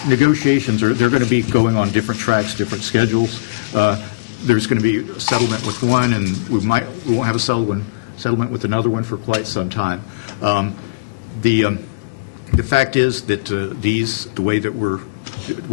negotiations they're going to be going on different tracks, different schedules. There's going to be a settlement with one, and we won't have a settlement with another one for quite some time. The fact is that the way that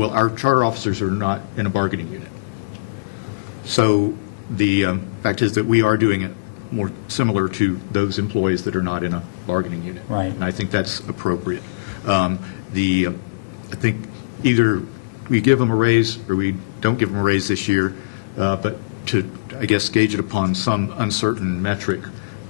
our charter officers are not in a bargaining unit. So the fact is that we are doing it more similar to those employees that are not in a bargaining unit. Right. And I think that's appropriate. I think either we give them a raise or we don't give them a raise this year, but to, I guess, gauge it upon some uncertain metric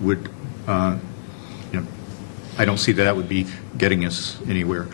would, I don't see that would be getting us anywhere.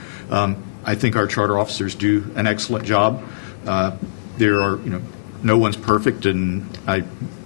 I think our charter officers do an excellent job. There are, no one's perfect, and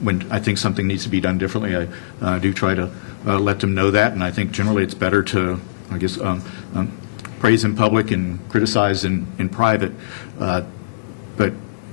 when I think something needs to be done differently, I do try to let them know that, and I think generally it's better to, I guess, praise in public and criticize in private. But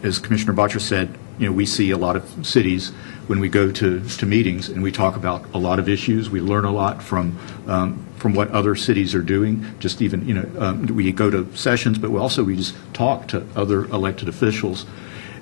as Commissioner Botcher said, we see a lot of cities when we go to meetings and we talk about a lot of issues. We learn a lot from what other cities are doing. Just even, we go to sessions, but we just talk to other elected officials.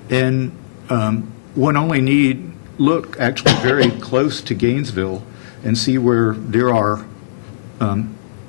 And one only need look actually very close to Gainesville and see where there are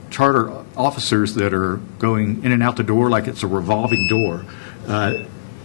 charter officers that are going in and out the door like it's a revolving door.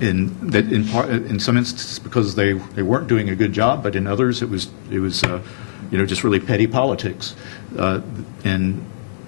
In some instances because they weren't doing a good job, but in others it was just really petty politics. And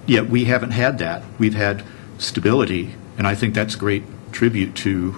yet we haven't had that. We've had stability, and I think that's a great tribute to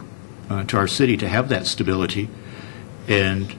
our city to have that stability. And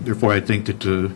therefore I think that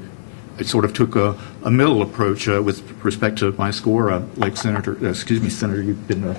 I sort of took a middle approach with respect to my score, like Senator, you've been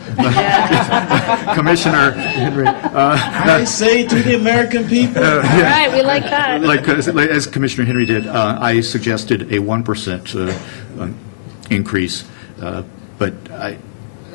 Commissioner Henry. I say to the American people. All right, we like that. As Commissioner Henry did, I suggested a 1% increase, but I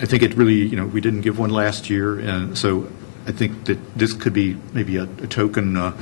think it really, we didn't give one last year, and so I think that this could be maybe a token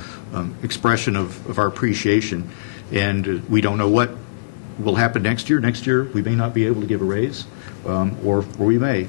expression of our appreciation. And we don't know what will happen next year. Next year, we may not be able to give a raise, or we may.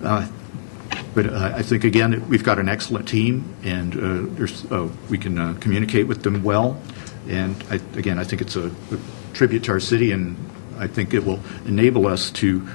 But I think, again, that we've got an excellent team, and we can communicate with them well. And, I think it's a tribute to our city, and I think it will enable us to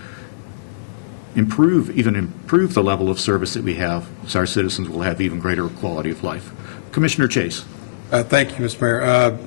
improve the level of service that we have, so our citizens will have even greater quality of life. Commissioner Chase. Thank you, Mr. Mayor.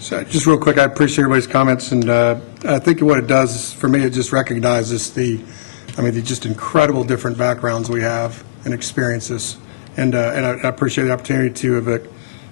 So just real quick, I appreciate everybody's comments, and I think what it does is, for me, it just recognizes the just incredible different backgrounds we have and experiences, and I appreciate the opportunity to have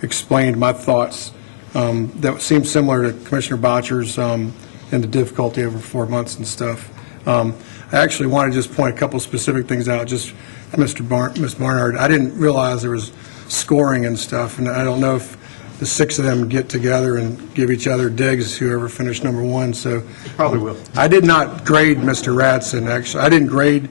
explained my thoughts that seem similar to Commissioner Botcher's and the difficulty over 4 months and stuff. I actually want to just point a couple specific things out. Just Ms. Barnard, I didn't realize there was scoring and stuff, and I don't know if the 6 of them get together and give each other digs, whoever finished number 1. So probably will. I did not grade Mr. Radson, actually. I didn't grade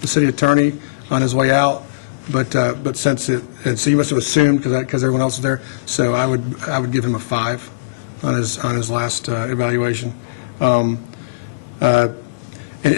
the city attorney on his way out, but since and so you must have assumed because everyone else was there. So I would give him a 5 on his last evaluation. And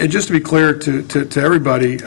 just to be clear to everybody,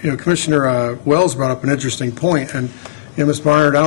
Commissioner Wells brought up an interesting point, and Ms. Barnard, I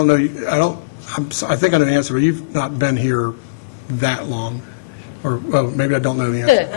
think I know the answer, but you've not been here that long. Or, well, maybe I don't know the answer.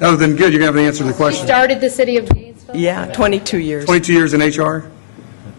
Oh, then good, you're going to have the answer to the question. Started the city of Gainesville? Yeah, 22 years. 22 years in HR?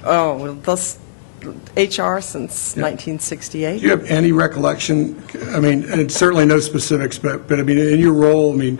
Oh, this HR since 1968. Do you have any recollection, I mean, and it's certainly no specifics, but I mean, in your role, I mean,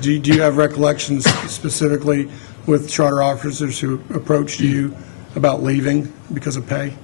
do you have recollections specifically with charter officers who approached you about leaving because of pay?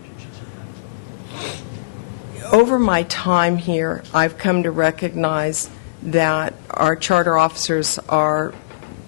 Over my time here, I've come to recognize that our charter officers are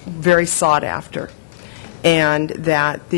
very sought after, and that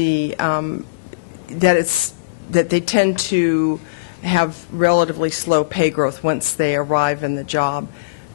that they tend to have relatively slow pay growth once they arrive in the job.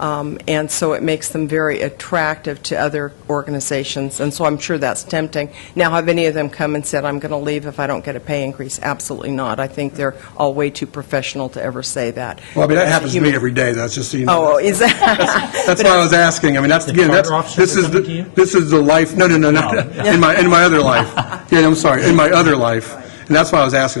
And so it makes them very attractive to other organizations, and so I'm sure that's tempting. Now, have any of them come and said, I'm going to leave if I don't get a pay increase? Absolutely not. I think they're all way too professional to ever say that. Well, I mean, that happens to me every day, that's just so you know. Oh, is that? That's why I was asking. I mean, that's, again, this is the life, no, in my other life. Yeah, I'm sorry, in my other life. And that's why I was asking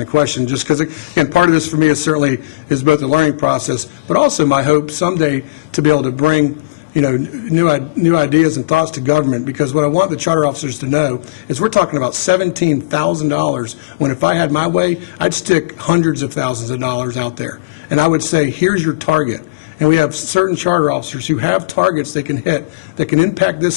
the question, just because, again, part of this for me is certainly is both the learning process, but also my hope someday to be able to bring, you know, new ideas and thoughts to government, because what I want the charter officers to know is we're talking about $17,000, when if I had my way, I'd stick hundreds of thousands of dollars out there. And I would say, here's your target. And we have certain charter officers who have targets they can hit that can impact this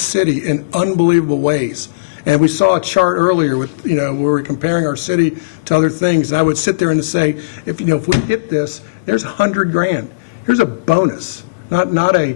city in unbelievable ways. And we saw a chart earlier with, you know, where we're comparing our city to other things. And I would sit there and say, if we hit this, there's $100,000. Here's a bonus, not a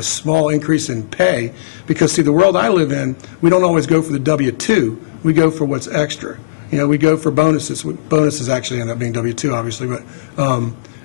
small increase in pay. Because see, the world I live in, we don't always go for the W-2. We go for what's extra. You know, we go for bonuses. Bonuses actually end up being W-2, obviously, but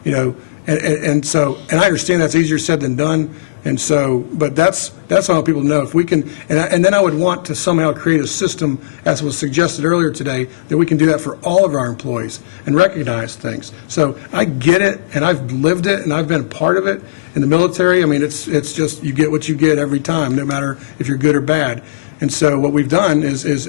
you know, and so I understand that's easier said than done. And so, but that's what I want people to know. If we can, and then I would want to somehow create a system, as was suggested earlier today, that we can do that for all of our employees and recognize things. So I get it, and I've lived it, and I've been a part of it in the military. I mean, it's just you get what you get every time, no matter if you're good or bad. And so what we've done is as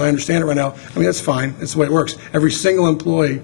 I understand it right now, I mean, that's fine. That's the way it works. Every single employee,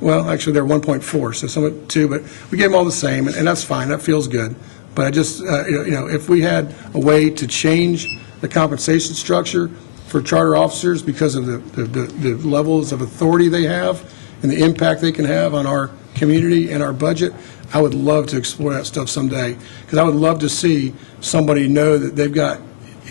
well, actually they're 1.4, so some at 2, but we gave them all the same, and that's fine. That feels good. But I just, you know, if we had a way to change the compensation structure for charter officers because of the levels of authority they have and the impact they can have on our community and our budget, I would love to explore that stuff someday. Because I would love to see somebody know that they've got,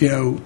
you know,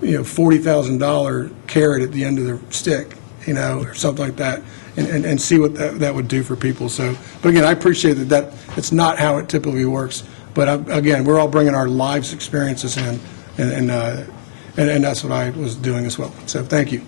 $40,000 carrot at the end of their stick, you know, or something like that, and see what that would do for people. So, but again, I appreciate that it's not how it typically works. But again, we're all bringing our lives experiences in, and that's what I was doing as well. So thank you.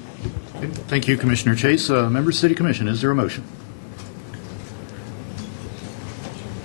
Thank you, Commissioner Chase. Members of the City Commission, is there a motion?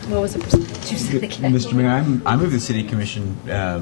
What was the percentage you said again? Mr. Mayor, I move the City Commission. I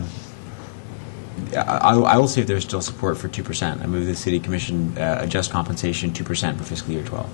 will see if there's still support for 2%. I move the City Commission adjust compensation 2% for fiscal year 12.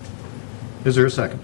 Is there a second?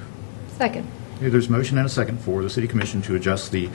Second. There's a motion and a second for the City Commission to adjust the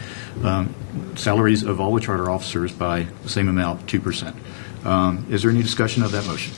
salaries of all the charter officers by the same amount, 2%. Is there any discussion of that motion?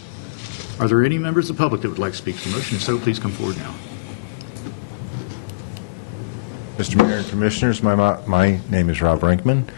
Are there any members of the public that would like to speak to the motion? If so, please come forward now. Mr. Mayor and Commissioners, my name is Rob Brinkman.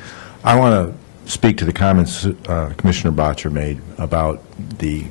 I want to speak to the comments Commissioner Botcher made about the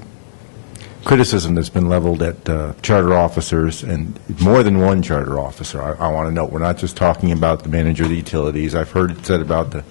criticism that's been leveled at charter officers, and more than one charter officer. I want to note we're not just talking about the manager of the utilities. I've heard it said about the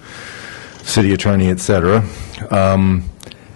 city attorney, et cetera, and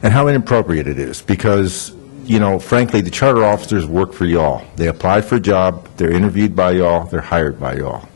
how inappropriate it is because, you know, frankly, the charter officers work for y'all. They apply for a job, they're interviewed by y'all, they're hired by y'all.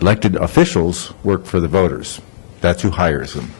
Elected officials work for the voters. That's who hires them.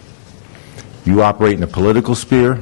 You operate in a political sphere.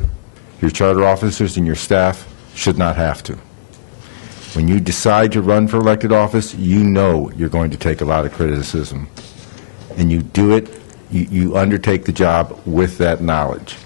Your charter officers and your staff should not have to. When you decide to run for elected office, you know you're going to take a lot of criticism. And you do it, you undertake the job with that knowledge.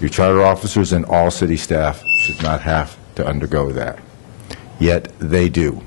Your charter officers and all city staff should not have to undergo that. Yet they do.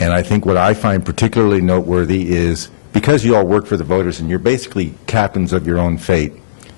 And I think what I find particularly noteworthy is because you all work for the voters and you're basically captains of your own fate,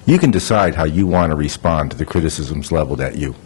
you can decide how you want to respond to the criticisms leveled at you.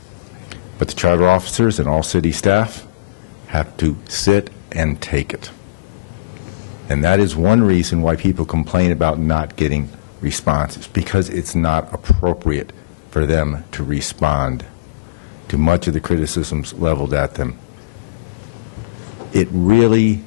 But the charter officers and all city staff have to sit and take it. And that is one reason why people complain about not getting responses, because it's not appropriate for them to respond to much of the criticisms leveled at them. It's really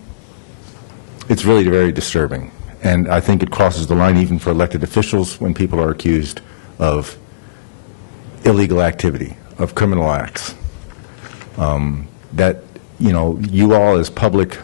very disturbing. And I think it crosses the line even for elected officials when people are accused of illegal activity, of criminal acts. That, you all as public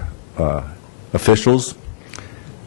officials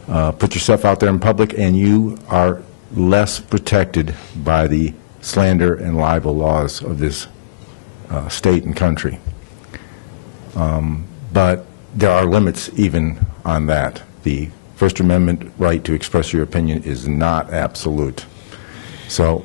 put yourself out there in public, and you are less protected by the slander and libel laws of this state and country. But there are limits even on that. The First Amendment right to express your opinion is not absolute. So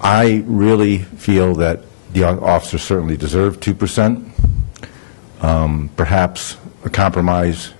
I really feel that the officers certainly deserve 2%. Perhaps a compromise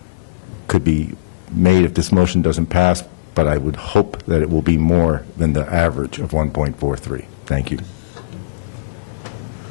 could be made if this motion doesn't pass, but I would hope that it will be more than the average of 1.43. Thank you.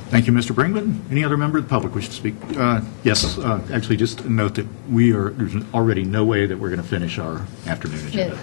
Thank you, Mr. Brinkman. Any other member of the public wish to speak? Yes, actually, just note that there's already no way that we're going to finish our afternoon agenda.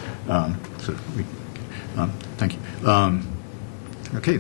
Thank you. Okay,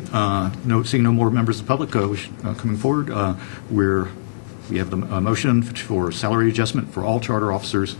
seeing no more members of the public coming forward, we have the motion for salary adjustment for all charter officers.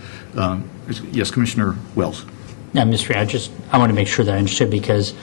Yes, Commissioner Wells. Yeah, Mr. Mayor, I want to make sure that I understood, because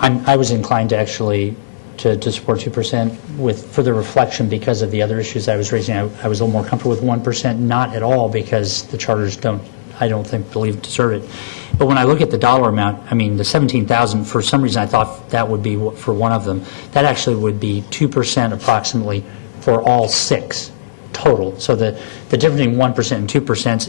I was inclined to actually to support 2% with further reflection because of the other issues I was raising. I was a little more comfortable with 1%, not at all because the charters believe deserve it. But when I look at the dollar amount, I mean, the $17,000, for some reason I thought that would be for one of them. That actually would be 2% approximately for all 6 total. So the difference between 1% and 2%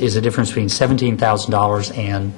is the difference between $17,000 and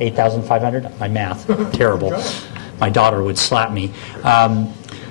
$8,500. My math, terrible. My daughter would slap me.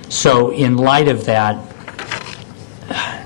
So in light of that,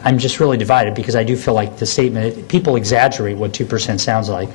I'm just really divided, because I do feel like the statement, people exaggerate what 2% sounds like.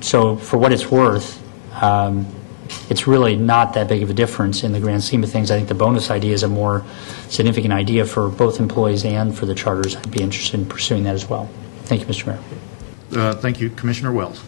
So for what it's worth, it's really not that big of a difference in the grand scheme of things. I think the bonus idea is a more significant idea for both employees and for the charters. I'd be interested in pursuing that as well. Thank you, Mr. Mayor. Thank you, Commissioner Wells.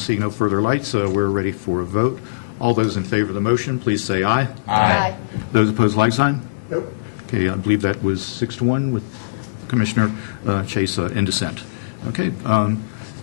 Seeing no further lights, we're ready for a vote. All those in favor of the motion, please say aye. Aye. Those opposed, like sign? Nope. Okay, I believe that was 6-1 with Commissioner Chase in dissent. Okay.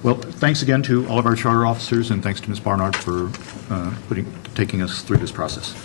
Well, thanks again to all of our charter officers, and thanks to Ms. Barnard for taking us through this process.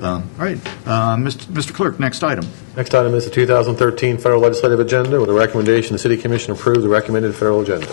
All right, Mr. Clerk, next item. Next item is the 2013 Federal Legislative Agenda, with a recommendation the City Commission approve the recommended federal agenda.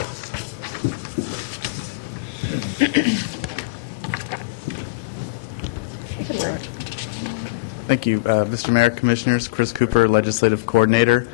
Thank you, Mr. Mayor, Commissioners. Chris Cooper, Legislative Coordinator.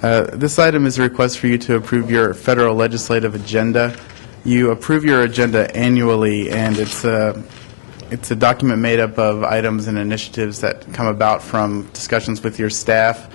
This item is a request for you to approve your federal legislative agenda. You approve your agenda annually, and it's a document made up of items and initiatives that come about from discussions with your staff,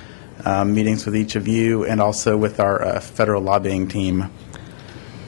meetings with each of you, and also with our federal lobbying team.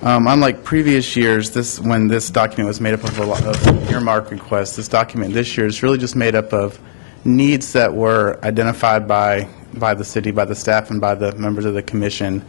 Unlike previous years, when this document was made up of a lot of earmark requests, this document this year is really just made up of needs that were identified by the city, by the staff, and by the members of the commission,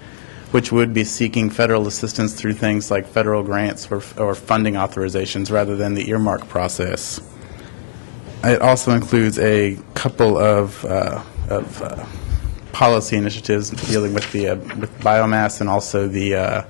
which would be seeking federal assistance through things like federal grants or funding authorizations rather than the earmark process. It also includes a couple of policy initiatives dealing with with biomass and also the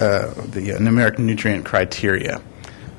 numeric nutrient criteria.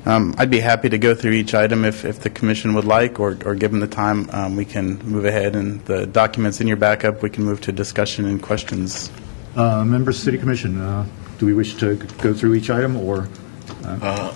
I'd be happy to go through each item if the Commission would like, or given the time, we can move ahead, and the documents in your backup, we can move to discussion and questions. Members of the City Commission, do we wish to go through each item, or?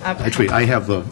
Actually, I have an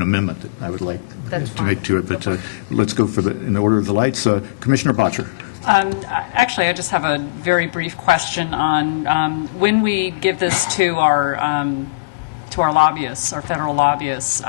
amendment that I would like to make to it, but let's go in the order of the lights. Commissioner Bottcher. Actually, I just have a very brief question on when we give this to our lobbyists, our federal lobbyists.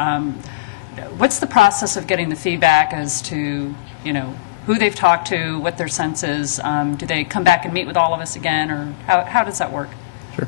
What's the process of getting the feedback as to, who they've talked to, what their sense is? Do they come back and meet with all of us again, or how does that work? Sure.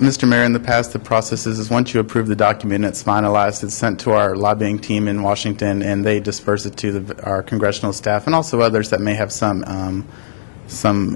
Mr. Mayor, in the past, the process is once you approve the document, it's finalized, it's sent to our lobbying team in Washington, and they disperse it to our congressional staff and also others that may have some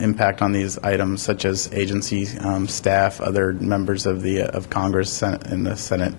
impact on these items, such as agency staff, other members of Congress and the Senate.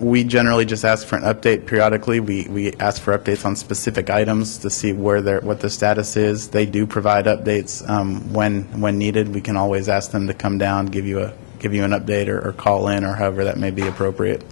We generally just ask for an update periodically. We ask for updates on specific items to see what the status is. They do provide updates when needed. We can always ask them to come down, give you an update, or call in, or however that may be appropriate.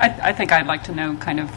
I think I'd like to know kind of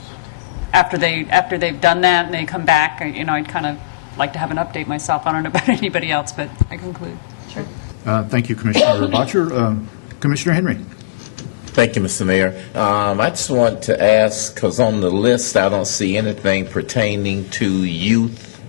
after they've done that and they come back, I'd kind of like to have an update myself. I don't know about anybody else, but I conclude. Sure. Thank you, Commissioner Botcher. Commissioner Henry. Thank you, Mr. Mayor. I just want to ask, because on the list I don't see anything pertaining to youth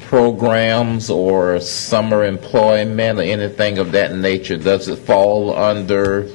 programs or summer employment or anything of that nature. Does it fall under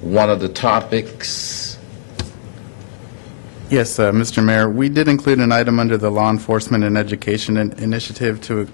one of the topics? Yes, Mr. Mayor. We did include an item under the Law Enforcement and Education Initiative to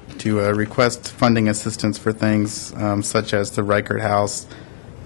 request funding assistance for things such as the Reichert House,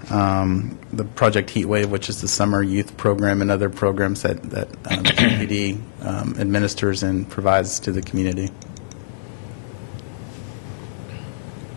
the Project Heatwave, which is the summer youth program, and other programs that PD administers and provides to the community.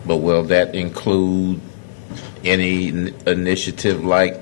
But will that include any initiative like,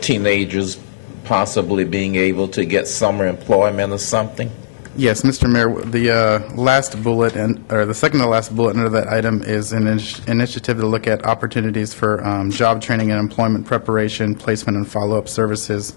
teenagers possibly being able to get summer employment or something? Yes, Mr. Mayor, the last bullet, or the second to last bullet under that item is an initiative to look at opportunities for job training and employment preparation, placement, and follow-up services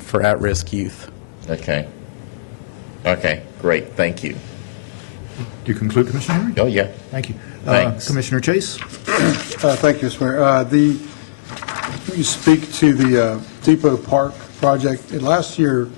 for at-risk youth. Okay. Okay, great. Thank you. Do you conclude, Commissioner Henry? Oh, yeah. Thank you. Thanks. Commissioner Chase? Thank you, Mr. Mayor. You speak to the Depot Park project. Last year,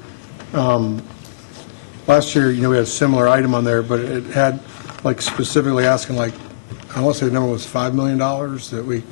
we had a similar item on there, but it had, specifically asking, I want to say the number was $5 million that we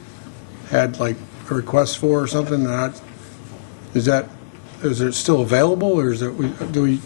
had, a request for or something. Is it still available, or do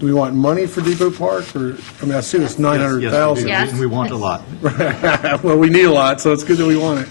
we want money for Depot Park? Or, I see this $900,000. Yes, we want a lot. Well, we need a lot, so it's good that we want it.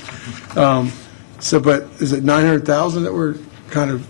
But is it $900,000 that we're kind of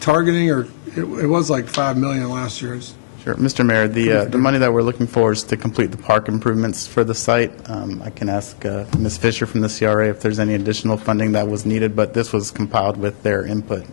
targeting, or it was like $5 million last year? Sure, Mr. Mayor, the money that we're looking for is to complete the park improvements for the site. I can ask Ms. Fisher from the CRA if there's any additional funding that was needed, but this was compiled with their input.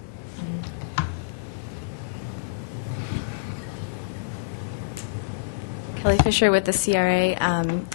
Kelly Fisher with the CRA.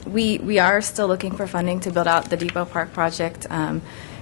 We are still looking for funding to build out the Depot Park project.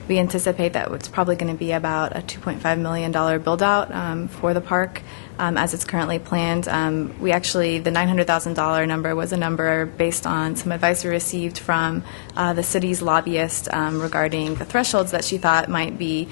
We anticipate that it's probably going to be about a $2.5 million build-out for the park as it's currently planned. The $900,000 number was a number based on some advice we received from the city's lobbyist regarding the thresholds that she thought might be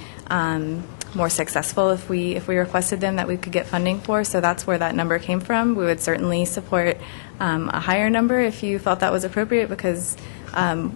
more successful if we requested them that we could get funding for. So that's where that number came from. We would certainly support a higher number if you felt that was appropriate, because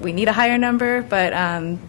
we need a higher number, but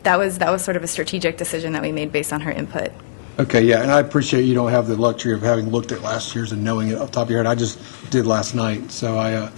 that was sort of a strategic decision that we made based on her input. Okay, yeah, and I appreciate you don't have the luxury of having looked at last year's and knowing it off the top of your head. I just did last night, so I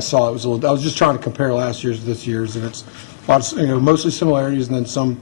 saw it was I was just trying to compare last year's to this year's, and it's lots, mostly similarities and then some.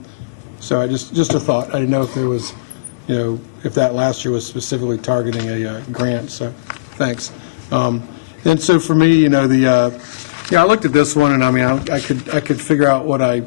So just a thought. I didn't know if there was, if that last year was specifically targeting a grant. So thanks. And so for me, I looked at this one, and I could figure out what I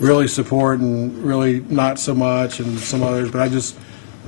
really support and really not so much, and some others. But I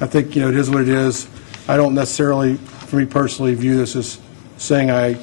think it is what it is. I don't necessarily, for me personally, view this as saying I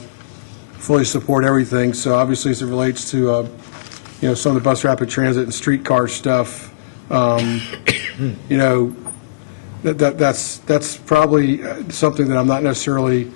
fully support everything. So obviously, as it relates to some of the bus rapid transit and streetcar stuff, that's probably something that I'm not necessarily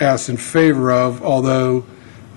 as in favor of, although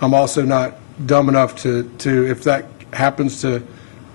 I'm also not dumb enough to if that happens to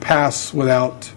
pass without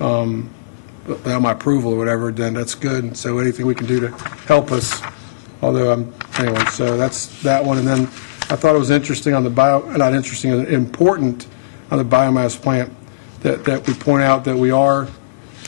my approval or whatever, then that's good. And so anything we can do to help us, although anyway, so that's that one. And then I thought it was interesting on the important on the biomass plant that we point out that we are,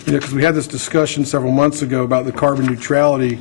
because we had this discussion several months ago about the carbon neutrality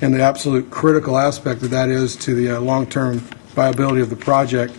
and the absolute critical aspect that is to the long-term viability of the project.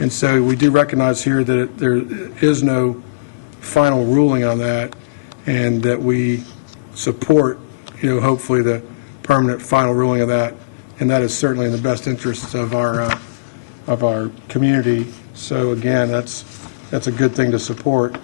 And so we do recognize here that there is no final ruling on that, and that we support, hopefully the permanent final ruling of that, and that is certainly in the best interests of our community. So again, that's that's a good thing to support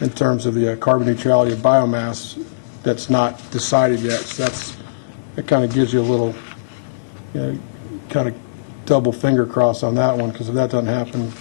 in terms of the carbon neutrality of biomass that's not decided yet. So it kind of gives you a little, kind of double finger cross on that one, because if that doesn't happen,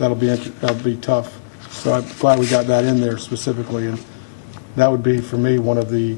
that'll be tough. So I'm glad we got that in there specifically, and that would be, for me, one of the,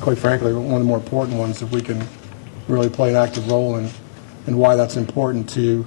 quite frankly, one of the more important ones, if we can really play an active role in why that's important to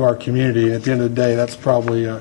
our community. And at the end of the day, that's probably a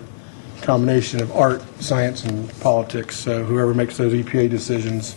combination of art, science, and politics. So whoever makes those EPA decisions,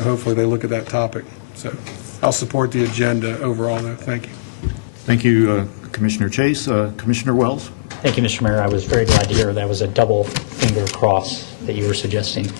hopefully they look at that topic. So I'll support the agenda overall, though. Thank you. Thank you, Commissioner Chase. Commissioner Wells? Thank you, Mr. Mayor. I was very glad to hear that was a double finger cross that you were suggesting.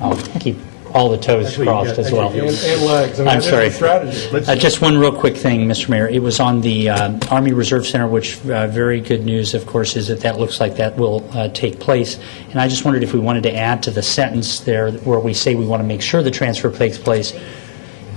I'll keep all the toes crossed as well. And legs. I mean, I'm sorry. strategy. Just one real quick thing, Mr. Mayor. It was on the Army Reserve Center, which very good news, of course, is that looks like that will take place. And I just wondered if we wanted to add to the sentence there where we say we want to make sure the transfer takes place,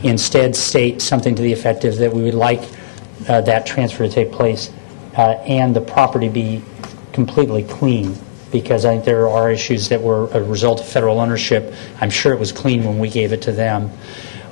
instead state something to the effect of that we would like that transfer to take place and the property be completely clean, because I think there are issues that were a result of federal ownership. I'm sure it was clean when we gave it to them.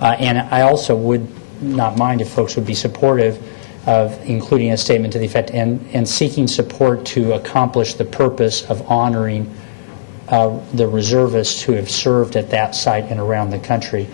And I also would not mind if folks would be supportive of including a statement to the effect and seeking support to accomplish the purpose of honoring the reservists who have served at that site and around the country,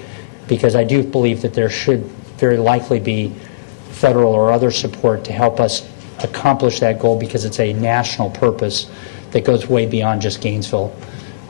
because I do believe that there should very likely be federal or other support to help us accomplish that goal, because it's a national purpose that goes way beyond just Gainesville.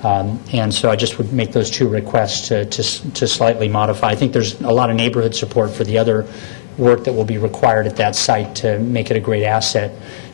And so I just would make those two requests to slightly modify. I think there's a lot of neighborhood support for the other work that will be required at that site to make it a great asset.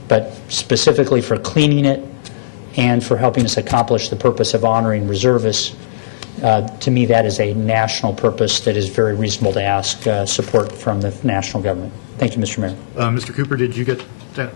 But specifically for cleaning it and for helping us accomplish the purpose of honoring reservists, to me that is a national purpose that is very reasonable to ask support from the national government. Thank you, Mr. Mayor. Mr. Cooper, did you get that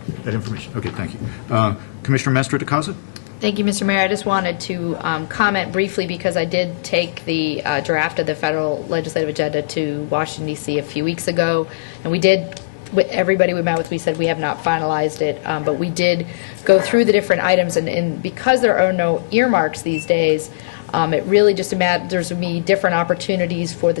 information? Okay, thank you. Commissioner Mastroda-Casa? Thank you, Mr. Mayor. I just wanted to comment briefly, because I did take the draft of the federal legislative agenda to Washington, D.C. a few weeks ago, and we did, with everybody we met with, we said we have not finalized it, but we did go through the different items, and because there are no earmarks these days, it really just there's going to be different opportunities for the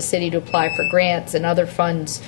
city to apply for grants and other funds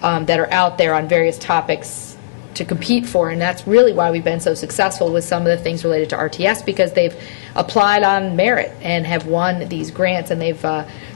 that are out there on various topics to compete for, and that's really why we've been so successful with some of the things related to RTS, because they've applied on merit and have won these grants, and they've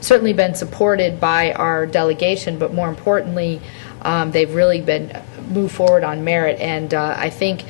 certainly been supported by our delegation, but more importantly, they've really been moved forward on merit. And I think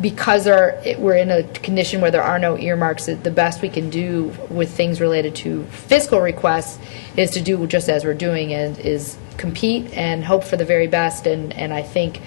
because we're in a condition where there are no earmarks, the best we can do with things related to fiscal requests is to do just as we're doing, and is compete and hope for the very best. And I think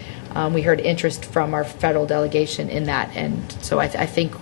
we heard interest from our federal delegation in that, and so I think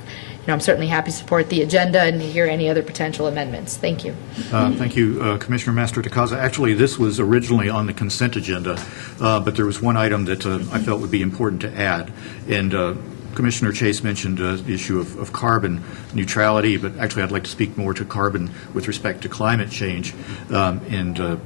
I'm certainly happy to support the agenda and hear any other potential amendments. Thank you. Thank you, Commissioner Mastroda-Casa. Actually, this was originally on the consent agenda, but there was one item that I felt would be important to add, and Commissioner Chase mentioned the issue of carbon neutrality, but actually I'd like to speak more to carbon with respect to climate change, and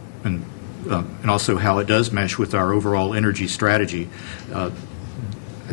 also how it does mesh with our overall energy strategy. I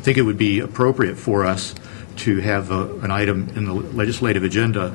think it would be appropriate for us to have an item in the legislative agenda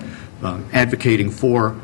advocating for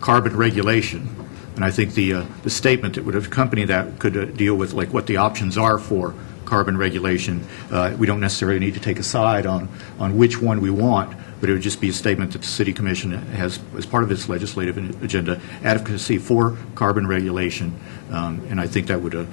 carbon regulation. And I think the statement that would accompany that could deal with like what the options are for carbon regulation. We don't necessarily need to take a side on which one we want, but it would just be a statement that the City Commission has, as part of its legislative agenda, advocacy for carbon regulation, and I think that would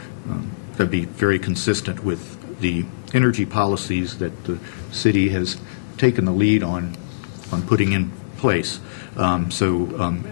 that'd be very consistent with the energy policies that the city has taken the lead on putting in place. So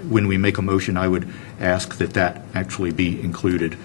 when we make a motion, I would ask that actually be included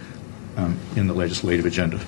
in the legislative agenda.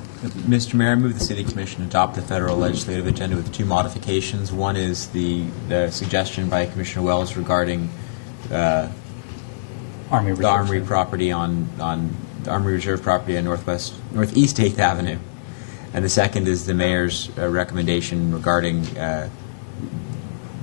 Mr. Mayor, I move the City Commission adopt the federal legislative agenda with two modifications. One is the suggestion by Commissioner Wells regarding the Armory property on the Armory Reserve property on Northeast 8th Avenue. And the second is the Mayor's recommendation regarding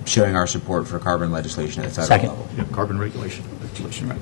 showing our support for carbon legislation at the federal level. Yeah, carbon regulation legislation, right.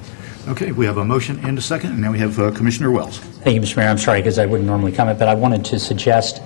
Okay, we have a motion and a second, and now we have Commissioner Wells. Thank you, Mr. Mayor. I'm sorry, because I wouldn't normally comment, but I wanted to suggest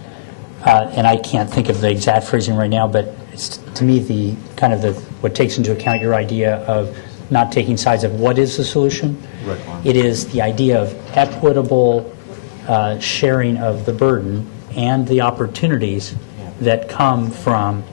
and I can't think of the exact phrasing right now, but it's, to me, the kind of what takes into account your idea of not taking sides of what is the solution. Right. It is the idea of equitable sharing of the burden and the opportunities that come from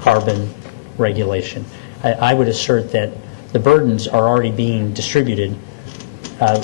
carbon regulation. I would assert that the burdens are already being distributed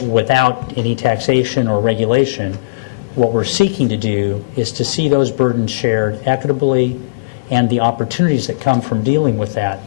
without any taxation or regulation. What we're seeking to do is to see those burdens shared equitably, and the opportunities that come from dealing with that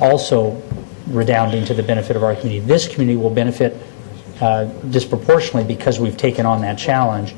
also redounding to the benefit of our community. This community will benefit disproportionately because we've taken on that challenge.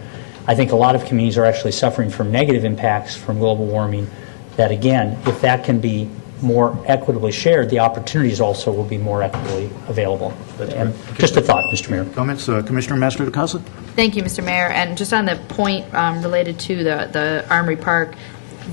I think a lot of communities are actually suffering from negative impacts from global warming that, again, if that can be more equitably shared, the opportunities also will be more equitably available. And just a thought, Mr. Mayor. Comments? Commissioner Master DeCasa? Thank you, Mr. Mayor. And just on the point related to the Armory Park,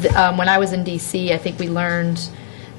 when I was in D.C., I think we learned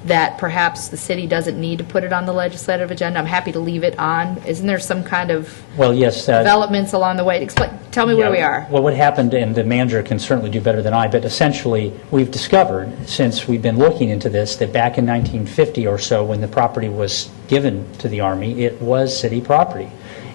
that perhaps the city doesn't need to put it on the legislative agenda. I'm happy to leave it on. Isn't there some kind of developments along the way? Tell me where we are. Well, what happened, and the manager can certainly do better than I, but essentially we've discovered, since we've been looking into this, that back in 1950 or so, when the property was given to the Army, it was city property.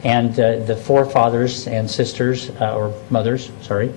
And the forefathers and sisters, or mothers, sorry,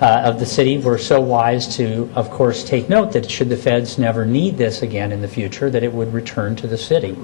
of the city were so wise to, of course, take note that should the feds never need this again in the future, that it would return to the city.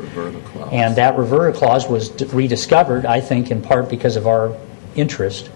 And that reverter clause was rediscovered, I think, in part because of our interest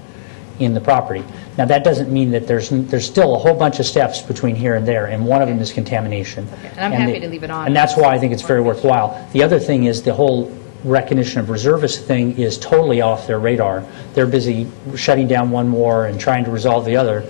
in the property. Now, that doesn't mean that there's still a whole bunch of steps between here and there, and one of them is contamination. Okay. And I'm happy to leave it on. And that's why I think it's very worthwhile. The other thing is the whole recognition of reservists thing is totally off their radar. They're busy shutting down one war and trying to resolve the other.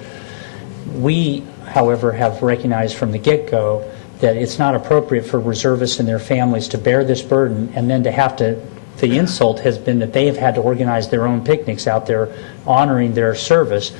We, however, have recognized from the get-go that it's not appropriate for reservists and their families to bear this burden and then to have to, the insult has been that they have had to organize their own picnics out there honoring their service.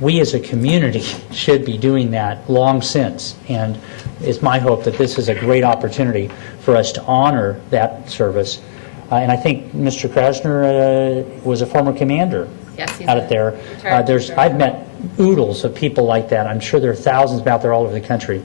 We as a community should be doing that long since, and it's my hope that this is a great opportunity for us to honor that service. And I think Mr. Krasner was a former commander out there. I've met oodles of people like that. I'm sure there are thousands out there all over the country.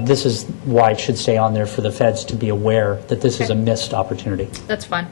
This is why it should stay on there for the feds to be aware that this is a missed opportunity. That's fine.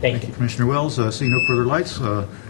Thank you. Commissioner Wells, seeing no further lights,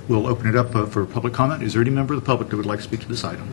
we'll open it up for public comment. Is there any member of the public that would like to speak to this item?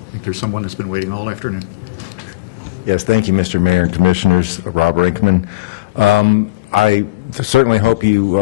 I think there's someone that's been waiting all afternoon. Yes, thank you, Mr. Mayor and Commissioners. Rob Rinkman. I certainly hope you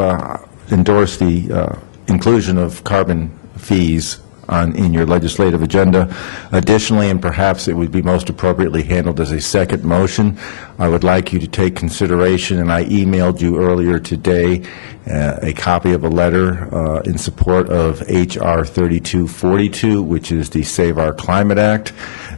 endorse the inclusion of carbon fees in your legislative agenda. Additionally, and perhaps it would be most appropriately handled as a second motion, I would like you to take consideration, and I emailed you earlier today a copy of a letter in support of H.R. 3242, which is the Save Our Climate Act.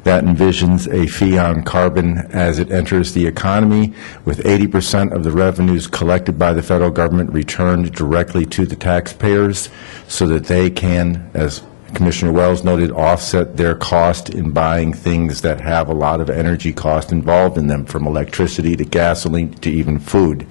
That envisions a fee on carbon as it enters the economy, with 80% of the revenues collected by the federal government returned directly to the taxpayers so that they can, as Commissioner Wells noted, offset their cost in buying things that have a lot of energy cost involved in them, from electricity to gasoline to even food.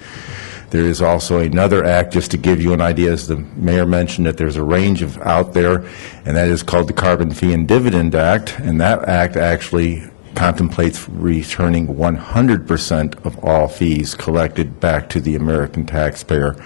There is also another act, just to give you an idea, as the mayor mentioned, that there's a range of out there, and that is called the Carbon Fee and Dividend Act, and that act actually contemplates returning 100% of all fees collected back to the American taxpayer.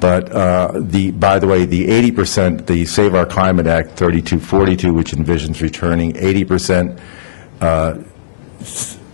But by the way, the 80%, the Save Our Climate Act 3242, which envisions returning 80%,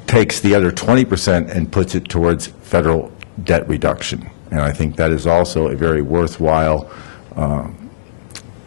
takes the other 20% and puts it towards federal debt reduction. And I think that is also a very worthwhile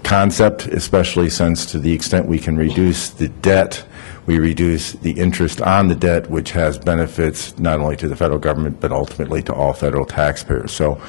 concept, especially since to the extent we can reduce the debt, we reduce the interest on the debt, which has benefits not only to the federal government but ultimately to all federal taxpayers. So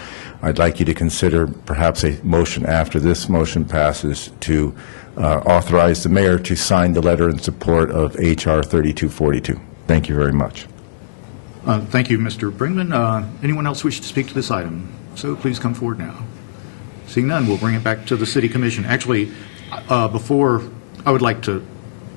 I'd like you to consider perhaps a motion after this motion passes to authorize the mayor to sign the letter in support of H.R. 3242. Thank you very much. Thank you, Mr. Brinkman. Anyone else wish to speak to this item? So please come forward now. Seeing none, we'll bring it back to the City Commission. Actually, before, I would like to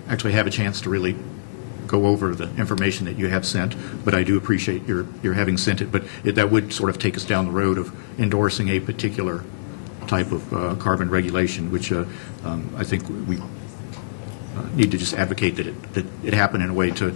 actually have a chance to really go over the information that you have sent, but I do appreciate your having sent it. But that would sort of take us down the road of endorsing a particular type of carbon regulation, which I think need to just advocate that it happen in a way to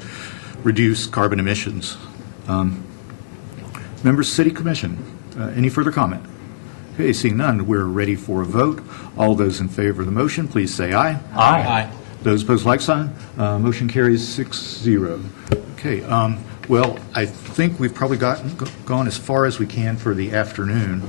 reduce carbon emissions. Members, City Commission, any further comment? Okay, seeing none, we're ready for a vote. All those in favor of the motion, please say aye. Aye. Those opposed, like sign. Motion carries 6-0. Okay, well, I think we've probably gone as far as we can for the afternoon.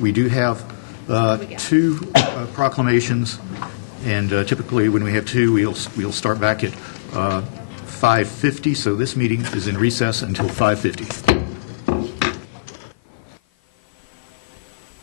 We do have two proclamations, and typically when we have two, we'll start back at 5:50, so this meeting is in recess until 5:50.